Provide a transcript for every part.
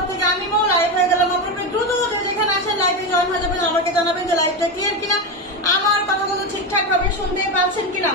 Shop থেকে আমি live হয়ে গেলাম। আপনারা দ্রুত যেখানে আসেন লাইভে জয়েন হয়ে যাবেন, আমাকে জানাবেন যে লাইভটা ক্লিয়ার কিনা, আমার কথাগুলো ঠিকঠাক ভাবে শুনতে পাচ্ছেন কিনা।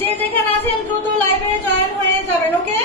যে যেখানে আছেন দ্রুত লাইভে জয়েন হয়ে যাবেন, ওকে।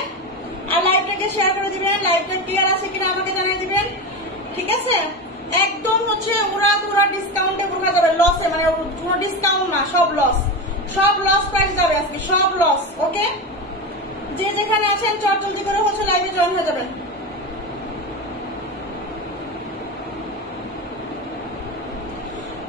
আর লাইভটাকে শেয়ার করে দিবেন, লাইভটা ক্লিয়ার আছে কিনা আমাকে জানিয়ে দিবেন, ঠিক আছে। একদম হচ্ছে ওরা ডিসকাউন্টে বোঝা যাবে, লসে, মানে কোনো ডিসকাউন্ট না, সব লস প্রাইস যাবে আজকে, সব লস, ওকে। যে যেখানে আছেন জলদি করে হচ্ছে লাইভে জয়েন হয়ে যাবেন।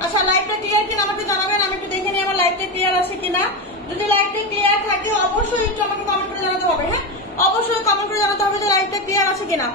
আচ্ছা, লাইভটা ক্লিয়ার কিনা আমাকে জানাবেন, আমি একটু দেখে নিই আমার লাইভটা ক্লিয়ার আছে কিনা। যদি লাইভটা ক্লিয়ার থাকে অবশ্যই একটু আমাকে কমেন্ট করে জানাতে হবে, হ্যাঁ, অবশ্যই কমেন্ট করে জানাতে হবে যে লাইভটা ক্লিয়ার আছে কিনা।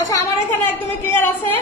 আচ্ছা, আমার এখানে একদমই ক্লিয়ার আছে।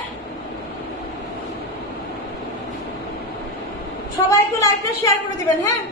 সবাই একটু লাইভটা শেয়ার করে দিবেন, হ্যাঁ।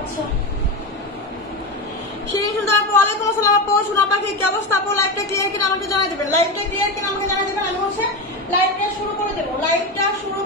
আচ্ছা, সেই শুধু আপু, ওয়ালাইকুম আসসালাম আপু, শোনা পাখি, কি অবস্থা আপু? লাইভটা ক্লিয়ার কিনা আমাকে জানিয়ে দেবেন, লাইভটা ক্লিয়ার কিনা আমাকে জানিয়ে দেবেন। আমি হচ্ছে লাইভটা শুরু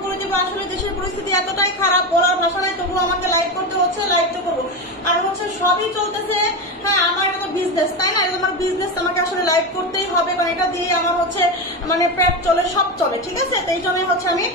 করে দেবো, আসলে দেশের পরিস্থিতি এতটাই খারাপ, বলার ভাষা নাই, তবুও আমাকে লাইভ করতে হচ্ছে, লাইভটা করবো। আর হচ্ছে সবই চলতেছে, হ্যাঁ, আমার এটা তো বিজনেস, তাই না, এটা আমার বিজনেস, আমাকে আসলে লাইভ করতেই হবে, কারণ এটা দিয়ে আমার হচ্ছে মানে পেট চলে, সব চলে, ঠিক আছে। তো এই জন্যই হচ্ছে আমি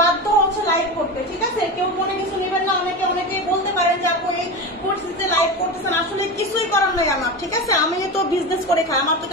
বাধ্য হচ্ছে লাইভ করতে, ঠিক আছে। কেউ মনে কিছু নেবেন না, অনেকে বলতে পারেন যে আপু এই পরিস্থিতিতে লাইভ করতেছেন, আসলে কিছুই করার নাই আমার, ঠিক আছে। আমি তো বিজনেস করে খাই, আমার তো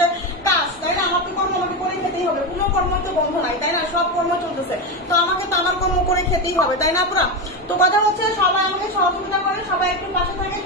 কাজ, তাই না, আমার তো কর্ম আমাকে করে খেতেই হবে, কোনো কর্ম তো বন্ধ নাই, তাই না, সব কর্ম চলতেছে, তো আমাকে তো আমার কর্ম করে খেতেই হবে, তাই না পুরা। তো কথা হচ্ছে সবাই আমাকে সহযোগিতা করে, সবাই একটু পাশে থাকে,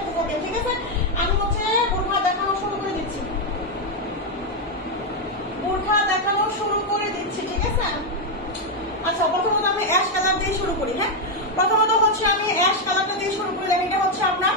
ঠিক আছে। আমি হচ্ছে বোরখা দেখানো শুরু করে দিচ্ছি, ঠিক আছে। আচ্ছা, প্রথমত আমি অ্যাশ কালার দিয়ে শুরু করি, হ্যাঁ। প্রথমত হচ্ছে আমি অ্যাশ কালারটা দিয়ে শুরু করি। এটা হচ্ছে আপনার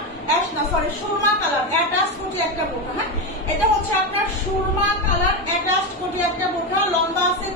সুরমা কালার অ্যাটাচ কোটি একটা বোরখা, হ্যাঁ। এটা হচ্ছে আপনার সুরমা কালার অ্যাটাচ কোটি একটা বোরখা, লম্বা আছে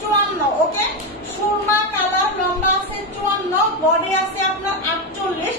54, ওকে। সুরমা কালার, লম্বা আছে 54, বডি আছে আপনার 48,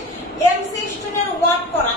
এমসি স্টোনের ওয়ার্ক করা।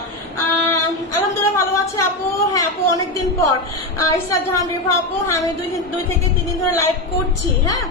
আলহামদুলিল্লাহ ভালো আছে আপু, হ্যাঁ আপু অনেকদিন পর। ইসরাত জাহান রিফা আপু, হ্যাঁ আমি 2 থেকে 3 দিন ধরে লাইভ করছি, হ্যাঁ।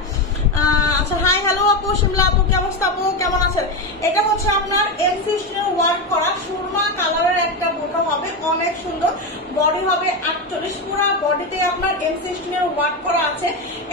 আচ্ছা, হাই হ্যালো আপু, শিমলা আপু, কি অবস্থা আপু, কেমন আছেন? এটা হচ্ছে আপনার এমসি স্টোনের ওয়ার্ক করা সুরমা কালারের একটা বোরখা হবে, অনেক সুন্দর, বডি হবে 48, পুরো বডিতে আপনার এমসি স্টোনের ওয়ার্ক করা আছে,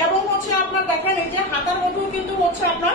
এবং হচ্ছে আপনার দেখেন এই যে হাতার মধ্যেও কিন্তু হচ্ছে আপনার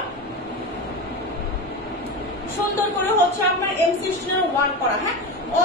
সুন্দর করে হচ্ছে আপনার এমসি স্টোনের ওয়ার্ক করা, হ্যাঁ।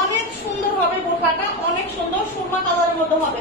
অনেক সুন্দর হবে বোরখাটা, অনেক সুন্দর, সুরমা কালারের মধ্যে হবে,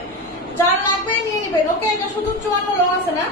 যার লাগবে নিয়ে নেবেন, ওকে। এটা শুধু 54 লং আছে না,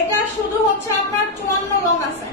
এটা শুধু হচ্ছে আপনার 54 লং আছে,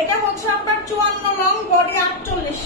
এটা হচ্ছে আপনার 54 লং, বডি 48,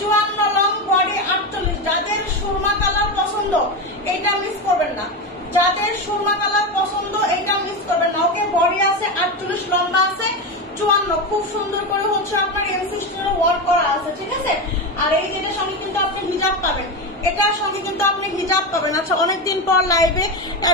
54 লং, বডি 48। যাদের সুরমা কালার পছন্দ এটা মিস করবেন না, যাদের সুরমা কালার পছন্দ এটা মিস করবেন না, ওকে। বডি আছে 48, লম্বা আছে 54, খুব সুন্দর করে হচ্ছে আপনার এমসি স্টোনের ওয়ার্ক করা আছে, ঠিক আছে। আর এই যেটার সঙ্গে কিন্তু আপনি হিজাব পাবেন, এটার সঙ্গে কিন্তু আপনি হিজাব পাবেন। আচ্ছা, অনেকদিন পর লাইভে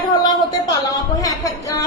ঢলা হতে পারলাম আপু, হ্যাঁ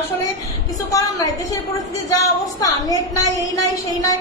আসলে কিছু করার নাই, দেশের পরিস্থিতি যা অবস্থা, নেট নাই, এই নাই সেই নাই,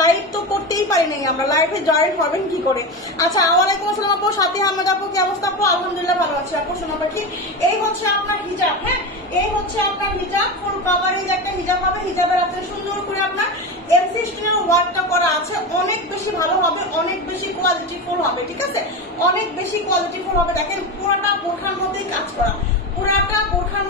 লাইভ তো করতেই পারি নাই আমরা, লাইভে জয়েন হবেন কি করে। আচ্ছা, ওয়ালাইকুম আসসালাম আপু, সাথী আহমেদ আপু, কি অবস্থা আপু? আলহামদুলিল্লাহ ভালো আছে আপু, শোনা পাখি। এই হচ্ছে আপনার হিজাব, হ্যাঁ, এই হচ্ছে আপনার হিজাব, ফুল কভারেজ একটা হিজাব হবে, হিজাবের আছে সুন্দর করে আপনার এমসি স্টোনের ওয়ার্কটা করা আছে, অনেক বেশি ভালো হবে, অনেক বেশি কোয়ালিটিফুল হবে, ঠিক আছে, অনেক বেশি কোয়ালিটিফুল হবে। দেখেন পুরোটা বোরখার মধ্যেই কাজ করা, পুরাটা বোরখার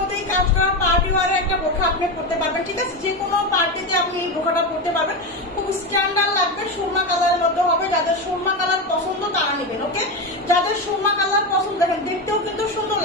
মধ্যেই কাজ করা, পার্টি ওয়ারে একটা বোরখা আপনি পরতে পারবেন, ঠিক আছে, যে কোনো পার্টিতে আপনি এই বোরখাটা পরতে পারবেন, খুব স্ট্যান্ডার্ড লাগবে, সুরমা কালারের মধ্যে হবে। যাদের সুরমা কালার পছন্দ তারা নেবেন, ওকে। যাদের সুরমা কালার পছন্দ, দেখেন দেখতেও কিন্তু সুন্দর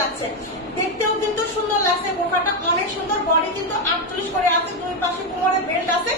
লাগছে, বোরখাটা অনেক সুন্দর, বডি কিন্তু 48 করে আছে, 2 পাশে কোমরে বেল্ট আছে,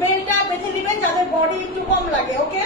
বেল্টটা বেঁধে নেবেন যাদের বডি একটু কম লাগে, ওকে।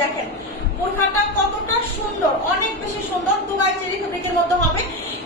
দেখেন বোরখাটা কতটা সুন্দর, অনেক বেশি সুন্দর, দুবাই চেরি ফেব্রিকের মধ্যে হবে।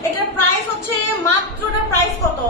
এটার প্রাইস হচ্ছে মাত্র, প্রাইস কত?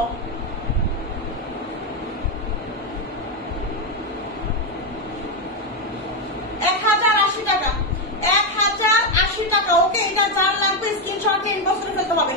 1080 টাকা, 1080 টাকা, ওকে। এটা যার লাগবে স্ক্রিনশট নিয়ে ইনবক্স করে ফেলতে হবে।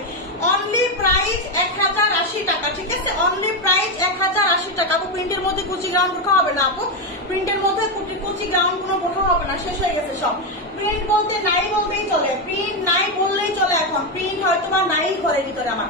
অনলি প্রাইস 1080 টাকা, ঠিক আছে, অনলি প্রাইস 1080 টাকা। আপু প্রিন্টের মধ্যে কুচি গ্রাউন্ড বোরখা হবে না আপু, প্রিন্টের মধ্যে কুচি গাউন কোনো বোরখা হবে না, শেষ হয়ে গেছে সব। প্রিন্ট বলতে নাই বলতেই চলে, প্রিন্ট নাই বললেই চলে, এখন প্রিন্ট হয়তো বা নাই ঘরের ভিতরে আমার।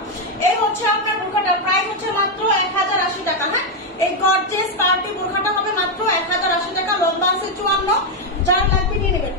এই হচ্ছে আপনার বোরখাটার প্রাইস হচ্ছে মাত্র 1080 টাকা। হ্যাঁ, এই গর্জিয়াস পার্টি বোরখাটা হবে মাত্র 1080 টাকা। লম্বা আছে 54, যার লাগবে নিয়ে নেবেন,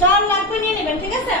যার লাগবে নিয়ে নেবেন, ঠিক আছে।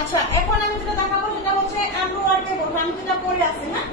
আচ্ছা, এখন আমি যেটা দেখাবো সেটা হচ্ছে এমব্রয়ডারি বোরখা। আমি যেটা পরে আছি, হ্যাঁ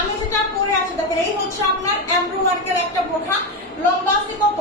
আমি যেটা পরে আছি, দেখেন এই হচ্ছে আপনার এমব্রয়ডারির একটা বোরখা। লম্বা আছে কত?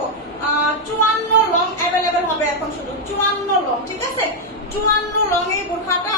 54 লং অ্যাভেলেবেল হবে এখন, শুধু 54 লং, ঠিক আছে। 54 লং এই বোরখাটা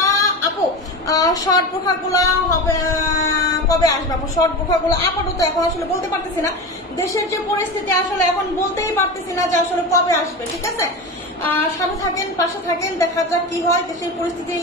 আপু। শর্ট বোরখা গুলা হবে কবে আসবে আপু? শর্ট বোরখা গুলো আপাতত এখন আসলে বলতে পারতেছি না, দেশের যে পরিস্থিতি আসলে এখন বলতেই পারতেছি না যে আসলে কবে আসবে, ঠিক আছে। সাথে থাকেন, পাশে থাকেন, দেখা যাক কি হয়। দেশের পরিস্থিতি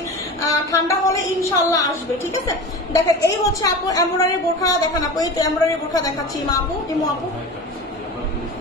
ঠান্ডা হলে ইনশাল্লাহ আসবে, ঠিক আছে। দেখেন এই হচ্ছে আপু এমব্রয়ডারি বোরখা। দেখেন আপু, এই তো এমব্রয়ডারি বোরখা দেখাচ্ছি ইমা আপু, ইমো আপু।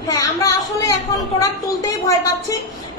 হ্যাঁ, আমরা আসলে এখন প্রোডাক্ট তুলতেই ভয় পাচ্ছি।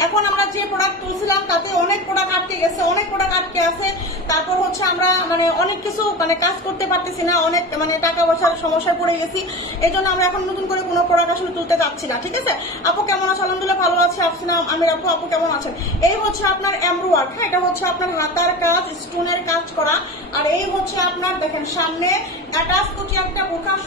এখন আমরা যে প্রোডাক্ট তুলছিলাম তাতে অনেক প্রোডাক্ট আটকে গেছে, অনেক প্রোডাক্ট আটকে আছে। তারপর হচ্ছে আমরা মানে অনেক কিছু মানে কাজ করতে পারতেছি না, অনেক মানে টাকা পয়সার সমস্যায় পড়ে গেছি। এই জন্য আমরা এখন নতুন করে কোনো প্রোডাক্ট আসলে তুলতে যাচ্ছি না, ঠিক আছে। আপু কেমন আছে? আলহামদুলিল্লাহ ভালো আছে। আফসিনা আমির আপু, আপু কেমন আছেন? এই হচ্ছে আপনার এমব্রয়ডারি। হ্যাঁ, এটা হচ্ছে আপনার হাতার কাজ, স্টোনের কাজ করা। আর এই হচ্ছে আপনার দেখেন সামনে অ্যাটাচ কুচি একটা বোরখা,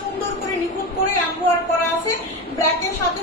সুন্দর করে নিখুঁত করে এমব্রয়ডারি করা আছে। ব্ল্যাকের সাথে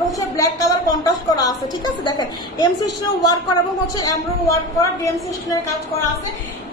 হচ্ছে ব্ল্যাক কালার কন্ট্রাস্ট করা আছে, ঠিক আছে। দেখেন এমসি স্টোন ওয়ার্ক করা এবং হচ্ছে এমব্রয়ডারি ওয়ার্ক করা, ডিএমসি স্টোনের কাজ করা আছে।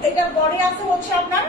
এটার বডি আছে হচ্ছে আপনার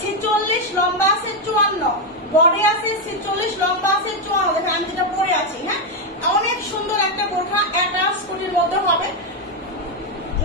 46, লম্বা আছে 54, বডি আছে 46, লম্বা আছে 54। দেখেন আমি যেটা পরে আছি, হ্যাঁ অনেক সুন্দর একটা বোরখা, অ্যাটাচ কুচির মধ্যে হবে,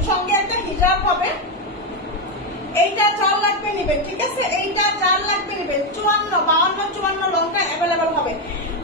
সঙ্গে একটা হিজাব হবে। এইটা যার লাগবে নেবেন, ঠিক আছে। এইটা যার লাগবে নেবেন। 54, 52, 54 লংটা অ্যাভেলেবেল হবে।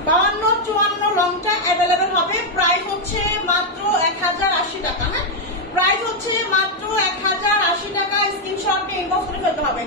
52, 54 লংটা অ্যাভেলেবেল হবে। প্রাইস হচ্ছে মাত্র 1080 টাকা। হ্যাঁ, প্রাইস হচ্ছে মাত্র 1080 টাকা। স্ক্রিনশট নিয়ে ইনবক্স করে ফেলতে হবে।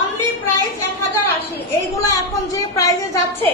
Only price 1080। এইগুলো এখন যে প্রাইসে যাচ্ছে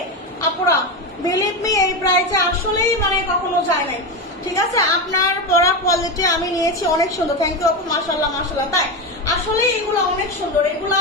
আপুরা, বিলিভ মি এই প্রাইসে আসলেই মানে কখনো যায় নাই, ঠিক আছে। আপনার পরা কোয়ালিটি আমি নিয়েছি অনেক সুন্দর। থ্যাংক ইউ আপু, মাশাআল্লাহ মাশাআল্লাহ। তাই আসলে এগুলো অনেক সুন্দর। এগুলা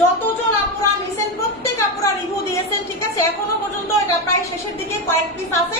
যতজন আপুরা নিছেন প্রত্যেক আপুরা রিভিউ দিয়েছেন, ঠিক আছে। এখনো পর্যন্ত এটা প্রায় শেষের দিকে কয়েক পিস আছে,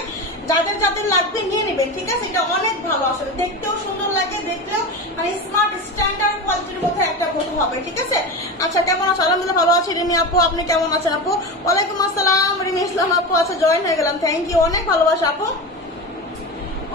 যাদের যাদের লাগবে নিয়ে নেবেন, ঠিক আছে। এটা অনেক ভালো, আসলে দেখতেও সুন্দর লাগে, দেখলেও মানে স্মার্ট স্ট্যান্ডার্ড কোয়ালিটির মধ্যে একটা বোরখা হবে, ঠিক আছে। আচ্ছা কেমন আছো? আলহামদুলিল্লাহ ভালো আছি। রিমি আপু আপনি কেমন আছেন আপু? ওয়ালাইকুম আসসালাম। রিমি ইসলাম আপু আছে, জয়েন হয়ে গেলাম। থ্যাংক ইউ, অনেক ভালোবাসা আপু,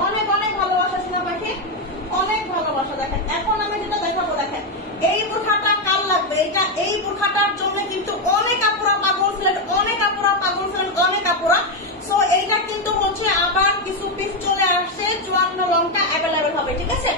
অনেক অনেক ভালোবাসা সিনা পাখি, অনেক ভালোবাসা। দেখেন এখন আমি যেটা দেখাবো, দেখেন এই বোরখাটা কার লাগবে। এটা এই বোরখাটার জন্য কিন্তু অনেক আপুরা পাগল ছিলেন, অনেক আপুরা পাগল ছিলেন, অনেক আপুরা। সো এইটা কিন্তু হচ্ছে আবার কিছু পিস চলে আসছে। 54 লংটা অ্যাভেলেবেল হবে, ঠিক আছে।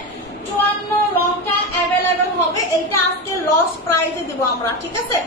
54 লংটা অ্যাভেলেবেল হবে। এইটা আজকে লস প্রাইজে দিব আমরা, ঠিক আছে।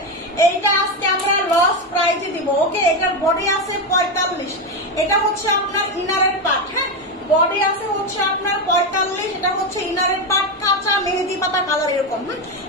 এইটা আজকে আমরা লস প্রাইজে দিব, ওকে। এটার বডি আছে 45, এটা হচ্ছে আপনার ইনারের পার্ট। হ্যাঁ, বডি আছে হচ্ছে আপনার 45, এটা হচ্ছে ইনারের পার্ট, কাঁচা মেহেদি পাতা কালার এরকম,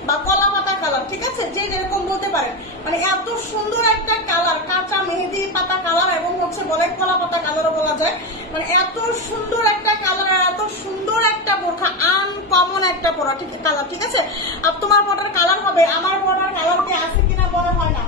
বা কলা পাতা কালার, ঠিক আছে, যে যেরকম বলতে পারেন। মানে এত সুন্দর একটা কালার, কাঁচা মেহেদি পাতা কালার এবং হচ্ছে বলে কলা পাতা কালারও বলা যায়। মানে এত সুন্দর একটা কালার আর এত সুন্দর একটা বোরখা, আনকমন একটা পরা ঠিক কালার, ঠিক আছে। আর তোমার পরার কালার হবে, আমার পরার কালার কি আছে কিনা মনে হয় না,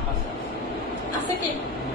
আছে কি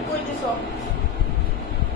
কই দিছো?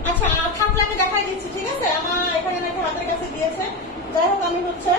আচ্ছা থাকলে আমি দেখাই দিচ্ছি, ঠিক আছে। আমার এখানে নাকি হাতের কাছে দিয়েছে, যাই হোক আমি হচ্ছে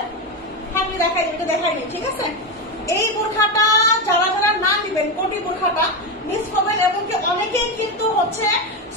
থাকলে দেখাই দিই, দেখাই দিই, ঠিক আছে। এই বোরখাটা যারা যারা না নিবেন, কোটি বোরখাটা মিস করবেন। এবং কি অনেকেই কিন্তু হচ্ছে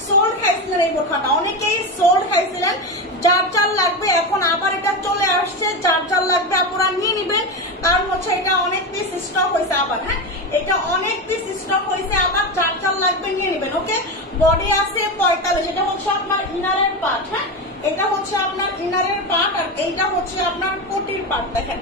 সোল্ড খাইছিলেন এই বোরখাটা, অনেকেই সোল্ড খাইছিলেন। যার যার লাগবে এখন আবার এটা চলে আসছে, যার যার লাগবে আপনারা নিয়ে নিবেন। কারণ হচ্ছে এটা অনেক পিস স্টক হয়েছে আবার। হ্যাঁ, এটা অনেক পিস স্টক হয়েছে আবার, যার যার লাগবে নিয়ে নিবেন, ওকে। বডি আছে 45, এটা হচ্ছে আপনার ইনারের পার্ট। হ্যাঁ, এটা হচ্ছে আপনার ইনারের পার্ট, আর এইটা হচ্ছে আপনার কোটির পার্ট। দেখেন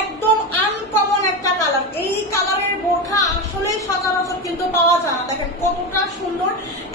একদম আনকমন একটা কালার। এই কালারের বোরখা আসলে সচরাচর কিন্তু পাওয়া যায় না। দেখেন কতটা সুন্দর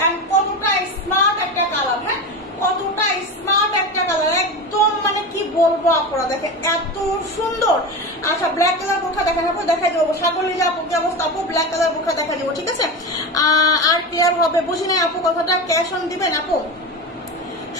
এন্ড কতটা স্মার্ট একটা কালার। হ্যাঁ, কতটা স্মার্ট একটা কালার, একদম মানে কি বলবো আপনারা, দেখেন এত সুন্দর। আচ্ছা ব্ল্যাক কালার বোরখা দেখেন আপু, দেখাই দেবো। সাগরী আপু কি অবস্থা আপু? ব্ল্যাক কালার বোরখা দেখাই দেবো, ঠিক আছে। আর ক্লিয়ার হবে, বুঝিনি আপু কথাটা। ক্যাশ অন দিবেন আপু?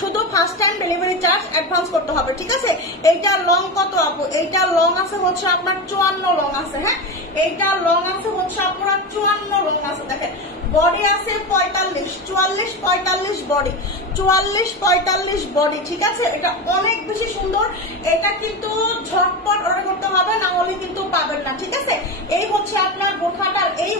শুধু first time delivery charge advance করতে হবে, ঠিক আছে। এইটা লং কত আপু? এইটা লং আছে হচ্ছে আপনার 54 লং আছে। হ্যাঁ, এইটা লং আছে হচ্ছে আপনার 54 লং আছে। দেখেন বডি আছে 45, 44, 45 বডি, 44, 45 বডি, ঠিক আছে। এটা অনেক বেশি সুন্দর। এটা কিন্তু ঝটপট অর্ডার করতে হবে, না হলে কিন্তু পাবেন না, ঠিক আছে। এই হচ্ছে আপনার বোরখাটা, এই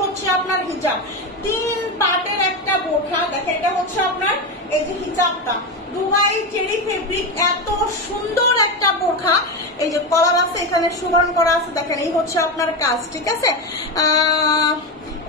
হচ্ছে আপনার হিজাব। 3 পার্টের একটা বোরখা দেখেন। এটা হচ্ছে আপনার এই যে হিজাবটা, দুবাই চেরি ফেব্রিক, এত সুন্দর একটা বোরখা। এই যে কলার আছে, এখানে সুবর্ণ করা আছে, দেখেন। এই হচ্ছে আপনার কাজ, ঠিক আছে।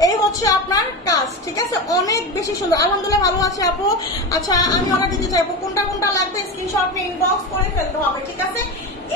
এই হচ্ছে আপনার কাজ, ঠিক আছে। অনেক বেশি সুন্দর, আলহামদুলিল্লাহ ভালো আছে আপু। আচ্ছা, আমি অর্ডার দিতে চাইবো, কোনটা কোনটা লাগবে স্ক্রিনশট নিয়ে ইনবক্স করে ফেলতে হবে, ঠিক আছে।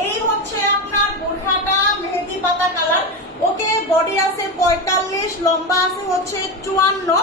এই হচ্ছে আপনার বোরখাটা মেহেদি পাতা কালার। ওকে, বডি আছে 45, লম্বা আছে হচ্ছে 54।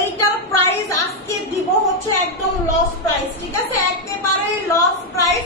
এইটার প্রাইস আজকে দিব হচ্ছে একদম লস প্রাইস, ঠিক আছে, একেবারে লস প্রাইস।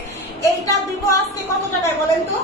এইটা দিব আজকে কত টাকায় বলেন তো?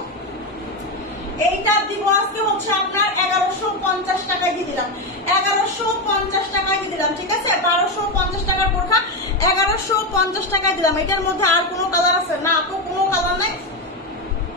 এইটা দিব আজকে হচ্ছে আপনার 1150 টাকায় দিয়ে দিলাম, 1150 টাকায় দিয়ে দিলাম, ঠিক আছে। 1250 টাকার বোরখা 1150 টাকায় দিলাম। এটার মধ্যে আর কোনো কালার আছে না আপু? কোনো কালার নাই?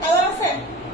কালার আছে?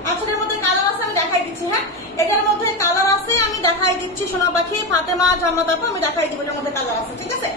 আচ্ছা, এটার মধ্যে কালার আছে, আমি দেখাই দিচ্ছি। হ্যাঁ, এটার মধ্যে কালার আছে, আমি দেখাই দিচ্ছি। সোনা পাখি, ফাতেমা, জান্নাত আপু, আমি দেখাই দিব এটার মধ্যে কালার আছে, ঠিক আছে।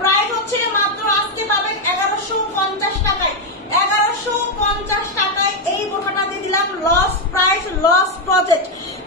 প্রাইস হচ্ছে মাত্র আজকে পাবেন 1150 টাকায়, 1150 টাকায় এই বোরখাটা দিয়ে দিলাম। Loss price, loss project.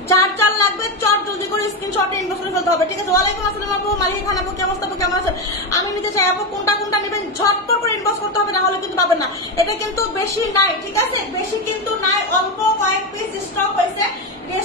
যার যার লাগবে চট জলদি করে স্ক্রিনশটে ইনবক্স করে ফেলতে হবে, ঠিক আছে। ওয়ালাইকুম আসসালাম আপু, মালিক খান আপু, কি অবস্থা আপু, কেমন আছেন? আমি নিতে চাই আপু, কোনটা কোনটা নেবেন ঝটপট করে ইনবক্স করতে হবে, না হলে কিন্তু পাবেন না। এটা কিন্তু বেশি নাই, ঠিক আছে, বেশি কিন্তু নাই, অল্প কয়েক পিস স্টক হয়েছে,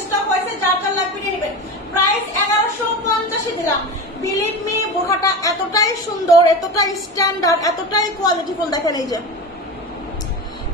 স্টক হয়েছে। যার যার লাগবে নিয়ে নেবেন। প্রাইস 1150 দিলাম। বিলিভ মি, বোরখাটা এতটাই সুন্দর, এতটাই স্ট্যান্ডার্ড, এতটাই কোয়ালিটিফুল। দেখেন এই যে,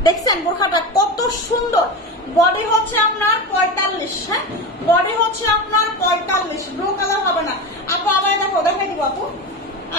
দেখছেন বোরখাটা কত সুন্দর। বডি হচ্ছে আপনার 45, হ্যাঁ, বডি হচ্ছে আপনার 45। ব্লু কালার হবে না আপু। আবার দেখো, দেখাই দিব আপু,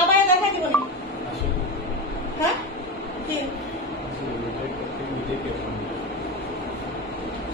আবার দেখাই দিব না। হ্যাঁ, কি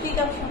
ঠিক আছে,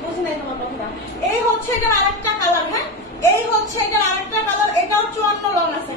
বুঝি নাই তোমার কথা। এই হচ্ছে এটার আরেকটা কালার, হ্যাঁ, এই হচ্ছে এটার আরেকটা কালার। এটাও 54 লং আছে,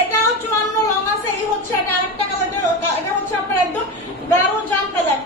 এটাও 54 লং আছে। এই হচ্ছে এটা আরেকটা কালার, এটা হচ্ছে আপনার একদম গাঢ় জাম কালার,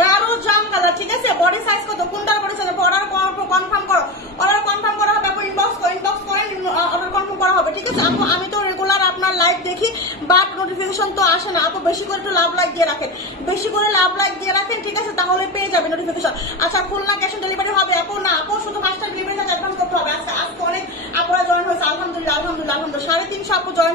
গাঢ় জাম কালার, ঠিক আছে। বডি সাইজ কত, কোনটার বডি সাইজ? অর্ডার কনফার্ম করো, অর্ডার কনফার্ম করা হবে, ইনবক্স করেন, অর্ডার কনফার্ম করা হবে, ঠিক আছে। আপু, আমি তো রেগুলার আপনার লাইভ দেখি, বাট নোটিফিকেশন তো আসে না আপু। বেশি করে একটু লাভ লাইক দিয়ে রাখেন, বেশি করে লাভ লাইক দিয়ে রাখেন, ঠিক আছে, তাহলে পেয়ে যাবেন নোটিফিকেশন। আচ্ছা, খুলনা ক্যাশ অন ডেলিভারি হবে আপু? না আপু, শুধু 5টা ডেলিভারি চার্জ অ্যাডভান্স করতে হবে। আচ্ছা, আজকে অনেক আপুরা জয়েন হয়েছে, আলহামদুলিল্লাহ, আলহামদুলিল্লাহ, আলহামদুলিল্লাহ। 350 আপু জয়েন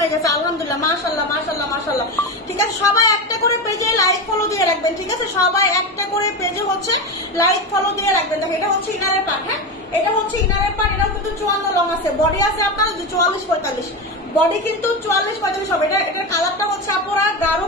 হয়ে গেছে, আলহামদুলিল্লাহ, মাশাআল্লাহ, মাশাআল্লাহ, মাশাআল্লাহ, ঠিক আছে। সবাই একটা করে পেজে লাইক ফলো দিয়ে রাখবেন, ঠিক আছে। সবাই একটা করে পেজে হচ্ছে লাইক ফলো দিয়ে রাখবেন। দেখেন, এটা হচ্ছে ইনারের পার্ট, হ্যাঁ, এটা হচ্ছে ইনারের পার্ট। এটাও কিন্তু 54 লং আছে। বডি আছে আপনার 44, 45, বডি কিন্তু 44, 45 হবে। এটার কালারটা হচ্ছে আপনারা গাঢ়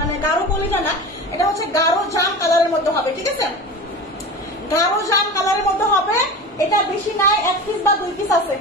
মানে গাঢ় কলিজা না, এটা হচ্ছে গাঢ় জাম কালারের মধ্যে হবে, ঠিক আছে, গাঢ় জাম কালারের মধ্যে হবে। এটা বেশি নাই, 1 পিস বা 2 পিস আছে,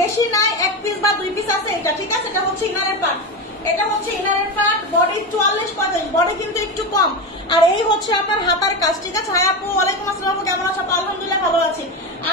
বেশি নাই, 1 পিস বা 2 পিস আছে এটা, ঠিক আছে। এটা হচ্ছে ইনারের পার্ট, এটা হচ্ছে ইনারের পার্ট। বডি 44, 45, বডি কিন্তু একটু কম। আর এই হচ্ছে আপনার হাতার কাজ, ঠিক আছে। হাই আপু, ওয়ালাইকুম আসসালাম আপু, কেমন আছো? আলহামদুলিল্লাহ ভালো আছি,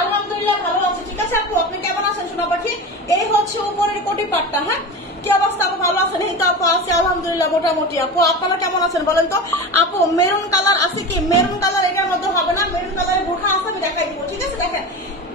আলহামদুলিল্লাহ ভালো আছি, ঠিক আছে আপু। আপনি কেমন আছেন সোনা পাখি? এই হচ্ছে উপরের কোটি পাটটা, হ্যাঁ। কি অবস্থা আপু, ভালো আছেন? এই তো আপু আছি, আলহামদুলিল্লাহ, মোটামুটি। আপু, আপনারা কেমন আছেন বলেন তো? আপু, মেরুন কালার আছে কি? মেরুন কালার এটার মধ্যে হবে না, মেরুন কালারের বোরখা আছে, আমি দেখাই দিব, ঠিক আছে। দেখেন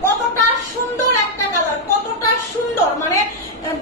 কতটা সুন্দর একটা কালার, কতটা সুন্দর, মানে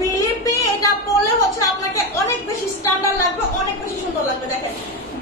বিলিভ মি, এটা পরলে হচ্ছে আপনাকে অনেক বেশি স্ট্যান্ডার্ড লাগবে, অনেক বেশি সুন্দর লাগবে। দেখেন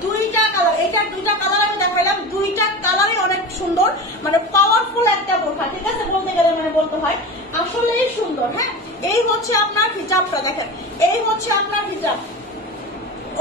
দুইটা কালার, এটার দুইটা কালার আমি দেখাইলাম, দুইটা কালারই অনেক সুন্দর, মানে পাওয়ারফুল একটা বোরখা, ঠিক আছে, বলতে গেলে মানে বলতে হয় আসলেই সুন্দর। হ্যাঁ, এই হচ্ছে আপনার হিজাবটা, দেখেন এই হচ্ছে আপনার হিজাব।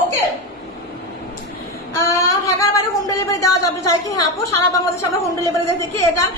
ওকে, ঢাকার বাইরে হোম ডেলিভারি দেওয়া যাবে, চাই কি? হ্যাঁ আপু, সারা বাংলাদেশে আমরা হোম ডেলিভারি দিয়ে দেখি। এটার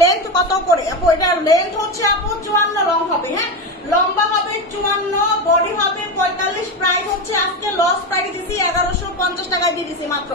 লেন্থ কত করে আপু? এটার লেন্থ হচ্ছে আপু 54 লং হবে, হ্যাঁ, লম্বা হবে 54, বডি হবে 45। প্রাইস হচ্ছে আজকে লস প্রাইস দিছি 1150 টাকায় দিয়ে দিছি, মাত্র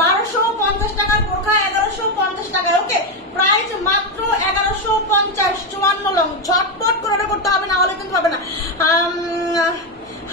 1250 টাকার বোরখা 1150 টাকায়। ওকে, প্রাইস মাত্র 1150, 54 লং। ঝটপট করে অর্ডার করতে হবে, না হলে কিন্তু হবে না।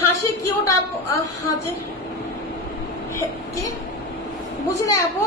হাসি কিউট আপু, হাজি কি বুঝি না আপু?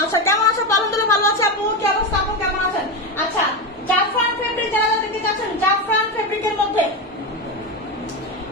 আচ্ছা, কেমন আছো? আলহামদুলিল্লাহ ভালো আছে আপু, কি অবস্থা আপু, কেমন আছেন? আচ্ছা, জাফরান ফেব্রিক যারা দেখতে চাচ্ছেন, জাফরান ফেব্রিকের মধ্যে,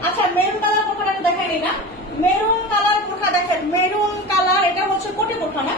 আচ্ছা মেরুন কালার বোরখাটা দেখাই না, মেরুন কালার বোরখা দেখেন, মেরুন কালার, এটা হচ্ছে কোটি বোরখা না,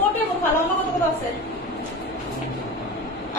কোটের বোরখা লম্বা কত আছে?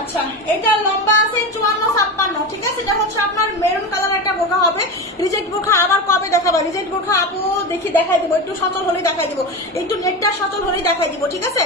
আচ্ছা, এটা লম্বা আছে 54-56, ঠিক আছে। এটা হচ্ছে আপনার মেরুন কালার একটা বোরখা হবে। রিজেক্ট বোরখা আবার কবে দেখাবো? রিজেক্ট বোরখা আপু দেখি দেখাই দিব, একটু সচল হলেই দেখাই দিব, একটু নেটটা সচল হলেই দেখাই দিব, ঠিক আছে।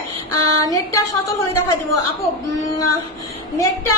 নেটটা সচল হলেই দেখাই দিব আপু। নেটটা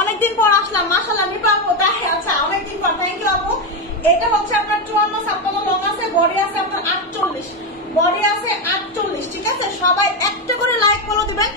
অনেকদিন পর আসলাম, মাশাআল্লাহ নিপা আপু, তাই? আচ্ছা, অনেকদিন পর, থ্যাংক ইউ আপু। এটা হচ্ছে আপনার 54-56 লং আছে, বডি আছে আপনার 48, বডি আছে 48, ঠিক আছে। সবাই একটা করে লাইক ফলো দিবেন।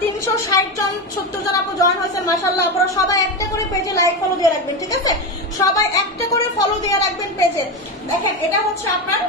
360 জন 70 জন আপু জয়েন হয়েছে, মাশাআল্লাহ। আপনারা সবাই একটা করে পেজে লাইক ফলো দিয়ে রাখবেন, ঠিক আছে। সবাই একটা করে ফলো দিয়ে রাখবেন পেজে। দেখেন, এটা হচ্ছে আপনার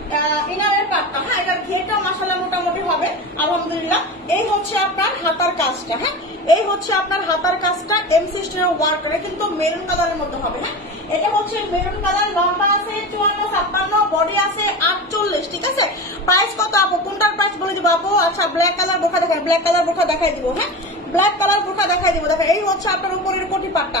ইনারের পাটটা, হ্যাঁ, এটার ঘেরটা মাশাআল্লাহ মোটামুটি হবে, আলহামদুলিল্লাহ। এই হচ্ছে আপনার হাতার কাজটা, হ্যাঁ, এই হচ্ছে আপনার হাতার কাজটা। এমসি স্টোনের ওয়ার্ক করে, কিন্তু মেরুন কালারের মধ্যে হবে, হ্যাঁ। এটা হচ্ছে মেরুন কালার, লম্বা আছে 54-56, বডি আছে 48, ঠিক আছে। প্রাইস কত আপু? কোনটার প্রাইস বলে দিব আপু? আচ্ছা, ব্ল্যাক কালার বোরখা দেখাই, ব্ল্যাক কালার বোরখা দেখাই দিব, হ্যাঁ, ব্ল্যাক কালার বোরখা দেখাই দিব। দেখেন, এই হচ্ছে আপনার উপরের কোটি পাটটা।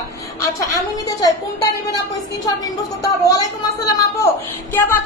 আচ্ছা, আমি নিতে চাই, কোনটা নেবেন আপু? স্ক্রিনশট ইনবক্স করতে হবে। ওয়ালাইকুম আসসালাম আপু, কে বা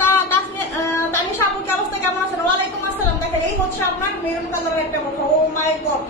তানিশা আপু, কি অবস্থা, কেমন আছেন? ওয়ালাইকুম আসসালাম। দেখেন, এই হচ্ছে আপনার মেরুন কালারের একটা বোরখা। ও মাই গড,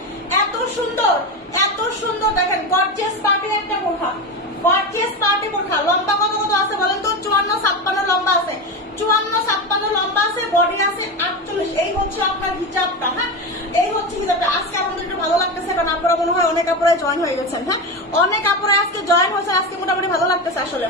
এত সুন্দর, এত সুন্দর। দেখেন, গর্জিয়াস পার্টির একটা বোরখা, গর্জিয়াস পার্টি বোরখা। লম্বা কত আছে বলেন তো? 54-56 লম্বা আছে, 54-56 লম্বা আছে, বডি আছে 48। এই হচ্ছে আপনার হিজাবটা, হ্যাঁ, এই হচ্ছে হিজাবটা। আজকে আমাদের একটু ভালো লাগতেছে, কারণ আপনারা মনে হয় অনেক আপুরাই জয়েন হয়ে গেছেন, হ্যাঁ, অনেক আপুরাই আজকে জয়েন হয়েছে, আজকে মোটামুটি ভালো লাগতেছে আসলে।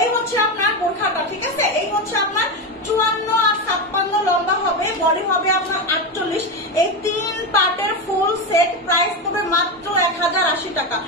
এই হচ্ছে আপনার বোরখাটা, ঠিক আছে। এই হচ্ছে আপনার 54-56 লম্বা হবে, বডি হবে আপনার 48। এই 3 পার্টের ফুল সেট প্রাইস পড়বে মাত্র 1080 টাকা।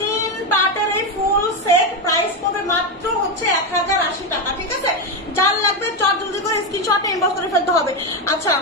3 পার্টের এই ফুল সেট প্রাইস পড়বে মাত্র হচ্ছে 1080 টাকা, ঠিক আছে। যার লাগবে চট জলদি করে স্ক্রিনশটে ইনবক্স করে ফেলতে হবে। আচ্ছা,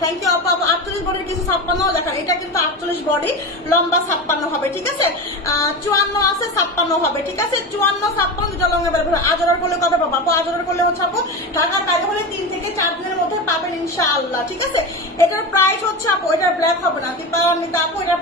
থ্যাংক ইউ আপু। 48 বডির কিছু 56 দেখান, এটা কিন্তু 48 বডি, লম্বা 56 হবে, ঠিক আছে। 54 আছে, 56 হবে, ঠিক আছে। 54-56 দুটো লং অ্যাভেলেবল। আজ অর্ডার করলে কত পাবো আপু? আজ অর্ডার করলে হচ্ছে আপু ঢাকার বাইরে হলে 3 থেকে 4 দিনের মধ্যে পাবেন ইনশাআল্লাহ, ঠিক আছে। এটার প্রাইস হচ্ছে আপু, এটা ব্ল্যাক হবে না, দীপান্বিতা আপু, এটা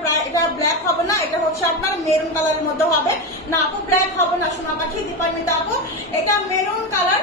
ব্ল্যাক হবে না, এটা হচ্ছে আপনার মেরুন কালারের মধ্যে হবে না আপু, ব্ল্যাক হবে না সোনা পাখি, দীপান্বিতা আপু, এটা মেরুন কালার,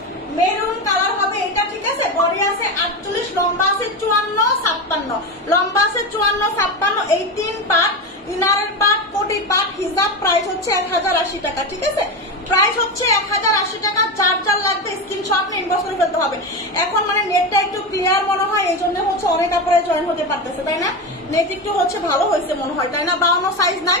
মেরুন কালার হবে এটা, ঠিক আছে। বডি আছে 48, লম্বা আছে 54-56, লম্বা আছে 54-56। এই 3 পার্ট, ইনারের পার্ট, কোটি পার্ট, হিজাব, প্রাইস হচ্ছে 1080 টাকা, ঠিক আছে। প্রাইস হচ্ছে 1080 টাকা। যার যার লাগবে স্ক্রিনশট নিয়ে ইনবক্স করে ফেলতে হবে। এখন মানে নেটটা একটু ক্লিয়ার মনে হয়, এই জন্য হচ্ছে অনেক আপুরে জয়েন হতে পারতেছে, তাই না? নেট একটু হচ্ছে ভালো হয়েছে মনে হয়, তাই না? 52 সাইজ নাই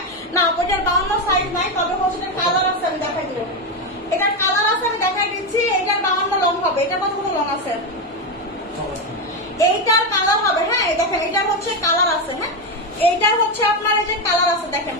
না, ওইটার 52 সাইজ নাই, তবে হচ্ছে কালার আছে, আমি দেখাই দিব। এটার কালার আছে, আমি দেখাই দিচ্ছি। এটার 52 লং হবে। এটা কতগুলো লং আছে? এইটার কালার হবে, হ্যাঁ, দেখেন, এটার হচ্ছে কালার আছে, হ্যাঁ, এইটার হচ্ছে আপনার এই যে কালার আছে, দেখেন,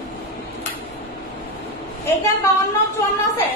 এইটার 52-54 আছে,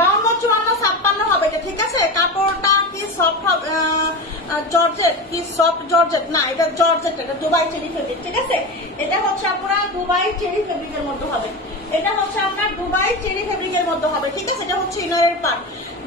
52-54-56 হবে এটা, ঠিক আছে। কাপড়টা কি সফট হবে? জর্জেট কি সফট জর্জেট না, এটা জর্জেট, এটা দুবাই চেরি ফেব্রিক, ঠিক আছে। এটা হচ্ছে আপনার দুবাই চেরি ফেব্রিকের মধ্যে হবে, এটা হচ্ছে আপনার দুবাই চেরি ফেব্রিকের মধ্যে হবে, ঠিক আছে। এটা হচ্ছে ইনারের পার্ট,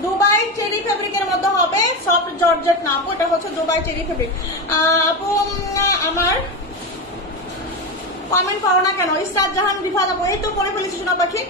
দুবাই চেরি ফেব্রিকের মধ্যে হবে, সফট জর্জেট না আপু, এটা হচ্ছে দুবাই চেরি ফেব্রিক। আপু আমার কমেন্ট করো না কেন? ইসরাত জাহান রিফাত আপু, এই তো পরে ফেলেছি সোনা পাখি,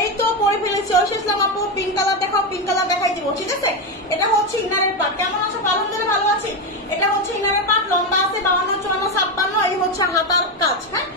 এই তো পরে ফেলেছি। ঐশী ইসলাম আপু, পিঙ্ক কালার দেখাও, পিঙ্ক কালার দেখাই দিব, ঠিক আছে। এটা হচ্ছে ইনারের পার্ট। কেমন আছো? আলহামদুলিল্লাহ ভালো আছি। এটা হচ্ছে ইনারের পার্ট, লম্বা আছে 52-54-56। এই হচ্ছে হাতার কাজ, হ্যাঁ,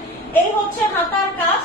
এই হচ্ছে হাতার কাজ।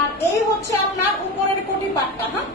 আর এই হচ্ছে আপনার উপরের কোটি পাটটা, হ্যাঁ,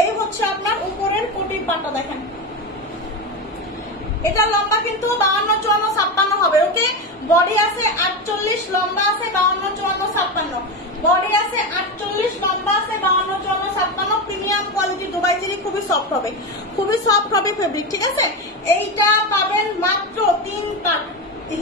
এই হচ্ছে আপনার উপরের কোটি পাটটা, দেখেন। এটা লম্বা কিন্তু 52-54-56 হবে, ওকে। বডি আছে 48, লম্বা আছে 52-54-56, বডি আছে 48, লম্বা আছে 52-54-56। প্রিমিয়াম কোয়ালিটি দুবাই চেরি, খুবই সফট হবে, খুবই সফট হবে ফেব্রিক, ঠিক আছে। এইটা পাবেন মাত্র 3 পার্ট,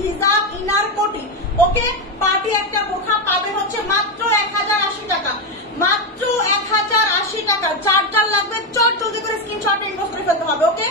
হিজাব, ইনার, কোটি, ওকে। পার্টি একটা বোরখা পাবেন হচ্ছে মাত্র 1080 টাকা, মাত্র 1080 টাকা। যার যার লাগবে চট জলদি করে স্ক্রিনশট ইনবক্স করে ফেলতে হবে, ওকে।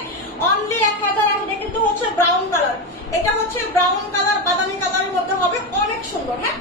অনলি 1080। কিন্তু হচ্ছে ব্রাউন কালার, এটা হচ্ছে ব্রাউন কালার, বাদামি কালারের মধ্যে হবে, অনেক সুন্দর, হ্যাঁ,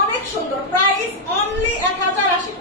অনেক সুন্দর। প্রাইস অনলি 1080,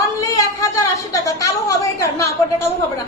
অনলি 1080 টাকা। কালো হবে এটা না, ওটা কালো হবে না,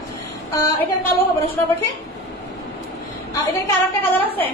এটার কালো হবে না সোনা পাখি। এটার কালারটা কালার আছে,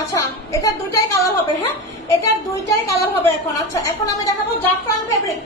আচ্ছা, এটার দুইটাই কালার হবে, হ্যাঁ, এটার দুইটাই কালার হবে এখন। আচ্ছা, এখন আমি দেখাবো জাফরান ফেব্রিক।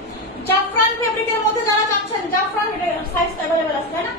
জাফরান ফেব্রিকের মধ্যে যারা চাচ্ছেন, জাফরান সাইজ অ্যাভেলেবেল আছে, তাই না?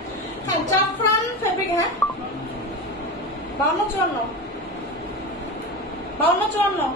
হ্যাঁ জাফরান ফেব্রিক, হ্যাঁ 52 54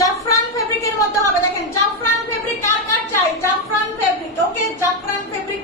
জাফরান ফেব্রিকের মধ্যে হবে। দেখেন জাফরান ফেব্রিক কার কার চাই, জাফরান ফেব্রিক। ওকে, জাফরান ফেব্রিক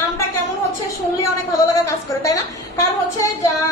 নামটা কেমন হচ্ছে শুনলে অনেক ভালো লাগা কাজ করে, তাই না? কারণ হচ্ছে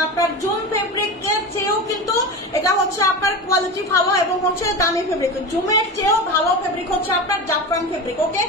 আপনার জুম ফেব্রিকের চেয়েও কিন্তু এটা হচ্ছে আপনার কোয়ালিটি ভালো এবং হচ্ছে দামি ফেব্রিক। জুমের চেয়েও ভালো ফেব্রিক হচ্ছে আপনার জাফরান ফেব্রিক। ওকে,